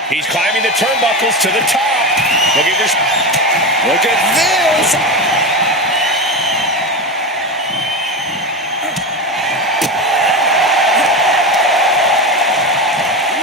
He's climbing the turnbuckles to the top. Look at this. Look at this.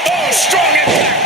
Oh, strong impact.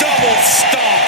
Double stomp.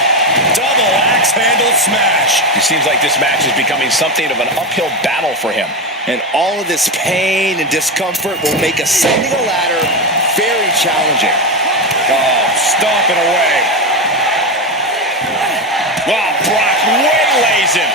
Double axe handle smash. It seems like this match is becoming something of an uphill battle for him. And all of this pain and discomfort will make ascending a ladder very challenging. Oh, stomping away. Wow, Brock waylays him.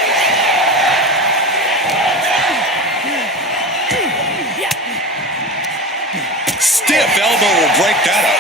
stiff elbow will break that up.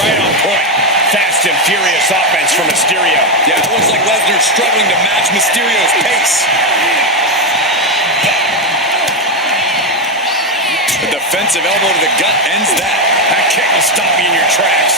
Right on point. Fast and furious offense from Mysterio. Yeah, it looks like Lesnar's struggling to match Mysterio's pace. A defensive elbow to the gut ends that. That kick will stop you in your tracks.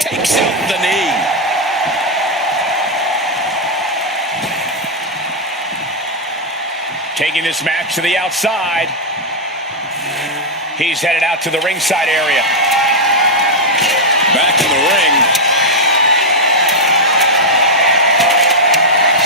Takes out the knee. Taking this match to the outside. He's headed out to the ringside area. Back in the ring.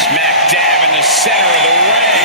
Smack dab in the center of the ring.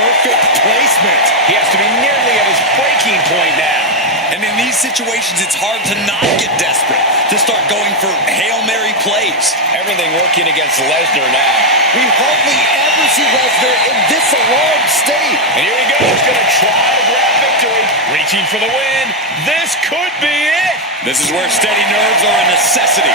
Perfect placement. He has to be nearly at his breaking point now. And in these situations, it's hard to not get desperate, to start going for Hail Mary plays. Everything working against Lesnar now. We hardly ever see Lesnar in this alarmed state. And here he goes, going to try to grab victory. Reaching for the win. This could be it. This is where steady nerves are a necessity.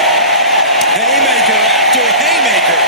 Haymaker after haymaker.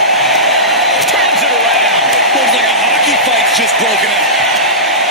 Turns it around. Looks like a hockey fight's just broken out.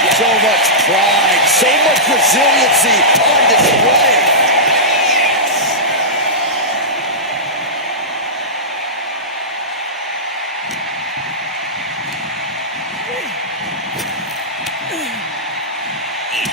So much pride, so much resiliency on display.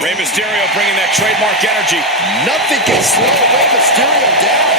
Rey Mysterio bringing that trademark energy. Nothing can slow Rey Mysterio down.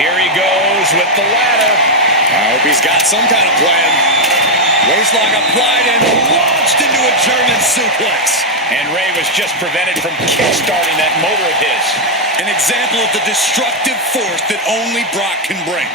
Here he goes with the ladder. I hope he's got some kind of plan. Waistlock applied and launched into a German suplex. And Rey was just prevented from kickstarting that motor of his. An example of the destructive force that only Brock can bring.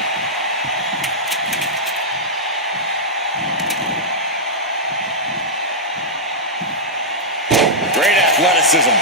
Great athleticism.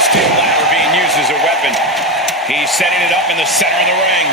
Steel ladder being used as a weapon. He's setting it up in the center of the ring.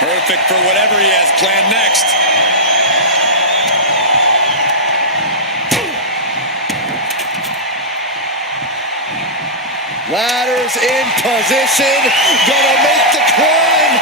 Perfect for whatever he has planned next. Ladders in position. Gonna make the climb.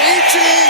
Reaching.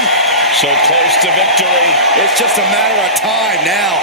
So close to victory. It's just a matter of time now.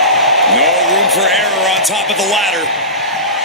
No room for error on top of the ladder.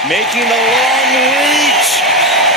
Making the long reach.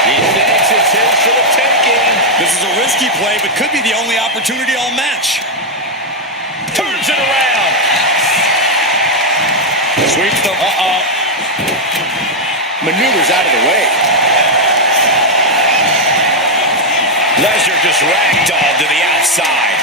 He thinks it's his for the taking. This is a risky play, but could be the only opportunity all match. Turns it around. Sweeps the... Maneuvers out of the way. Lesnar just ragdolled to the outside.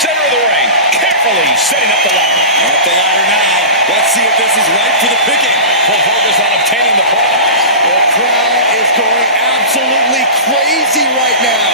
Center of the ring. Carefully setting up the ladder. Up the ladder now. Let's see if this is right for the picking. Full focus on obtaining the prize. The crowd is going absolutely crazy right now.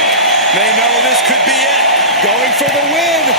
They know this could be it. Going for the win.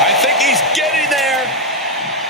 I think he's getting there.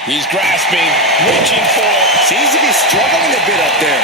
He's grasping, reaching for it. Seems to be struggling a bit up there.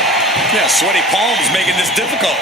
Yeah, sweaty palms making this difficult.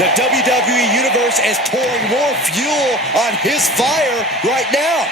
The WWE Universe is pouring more fuel on his fire right now.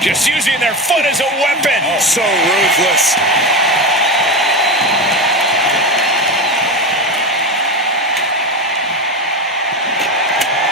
Just using their foot as a weapon. Oh, so ruthless.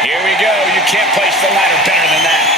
Here we go. You can't place the ladder better than that.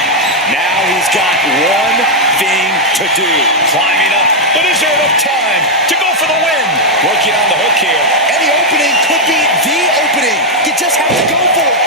Now he's got one thing to do. Climbing up. But is there enough time to go for the win? Working on the hook here. Any opening could be the opening. You just have to go for it.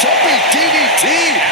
Jumping DDT.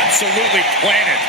Absolutely planted.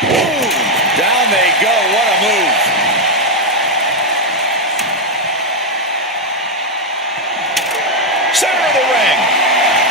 Boom. Down they go. What a move. Center of the ring.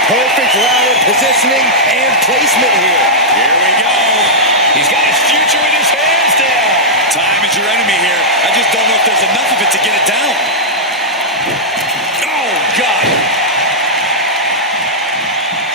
Perfect ladder positioning and placement here. Here we go. He's got his future in his hands now. Time is your enemy here. I just don't know if there's enough of it to get it down.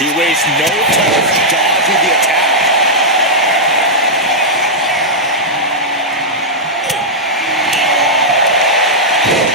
He wastes no time dodging the attack.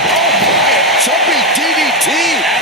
Oh my, a jumping DDT.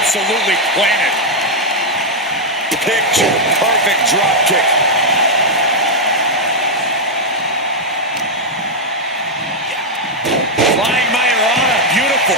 Absolutely planted. Picture perfect drop kick. Flying Majorana, beautiful.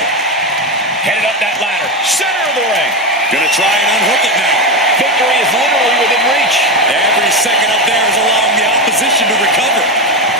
Headed up that ladder, center of the ring. Gonna try and unhook it now. Victory is literally within reach. Every second up there is allowing the opposition to recover.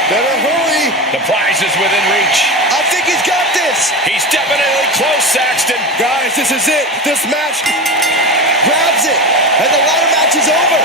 Better hurry. The prize is within reach. I think he's got this. He's definitely close, Saxton. Guys, this is it. This match grabs it. And the ladder match is over.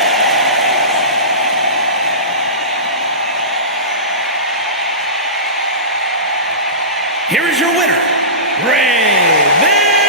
Here is your winner, Rey Mysterio!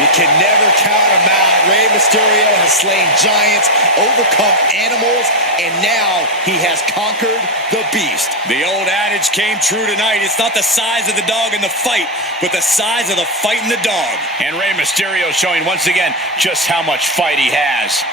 You can never count him out. Rey Mysterio has slain giants, overcome animals, and now he has conquered the beast. The old adage came true tonight. It's not the size of the dog in the fight, but the size of the fight in the dog. And Rey Mysterio showing once again just how much fight he has.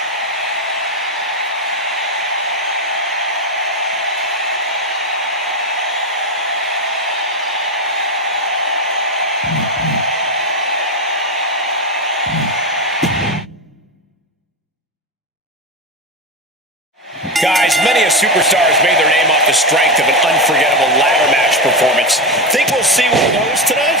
Guys, many a superstar has made their name off the strength of an unforgettable ladder match performance. Think we'll see one of those tonight?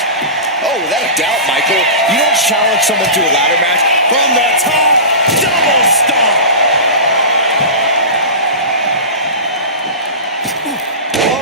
Oh, without a doubt, Michael. You don't challenge someone to a ladder match From the top, double stomp.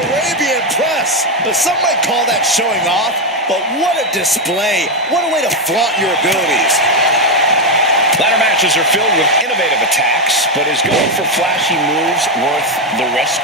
Arabian press. But some might call that showing off, but what a display. What a way to flaunt your abilities. Ladder matches are filled with innovative attacks, but is going for flashy moves worth the risk?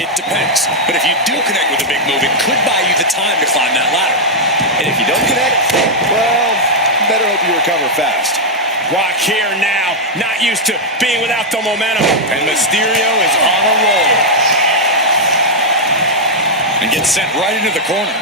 It depends. But if you do connect with a big move, it could buy you the time to climb that ladder. And if you don't connect, well, better hope you recover fast. Rock here now, not used to being without the momentum. And Mysterio is on a roll. And gets sent right into the corner.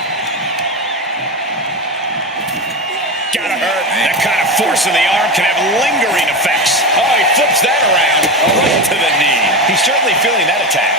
Gotta hurt. That kind of force in the arm can have lingering effects. Oh, he flips that around right to the knee. He's certainly feeling that attack.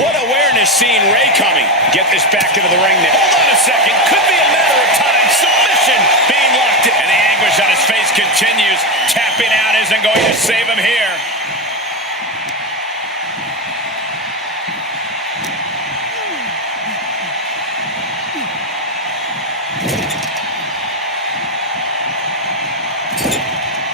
What awareness seeing Rey coming. Get this back into the ring now. Hold on a second. Could be a matter of time. Submission being locked in. And the anguish on his face continues. Tapping out isn't going to save him here.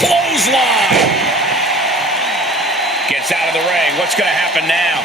Clothesline. Gets out of the ring. What's going to happen now?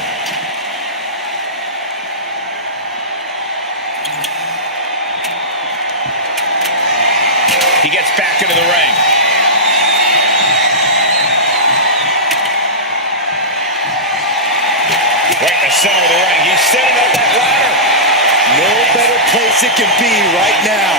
He gets back into the ring. Right in the center of the ring. He's setting up that ladder. No better place it can be right now.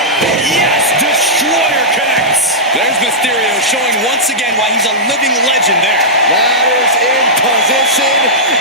Yes, Destroyer connects. There's Mysterio showing once again why he's a living legend there. Ladders in position.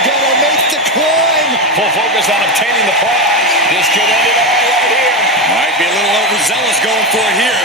Gonna make the climb. Full focus on obtaining the prize. This could end it all right here. Might be a little overzealous going for it here.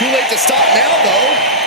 Too late to stop now, though.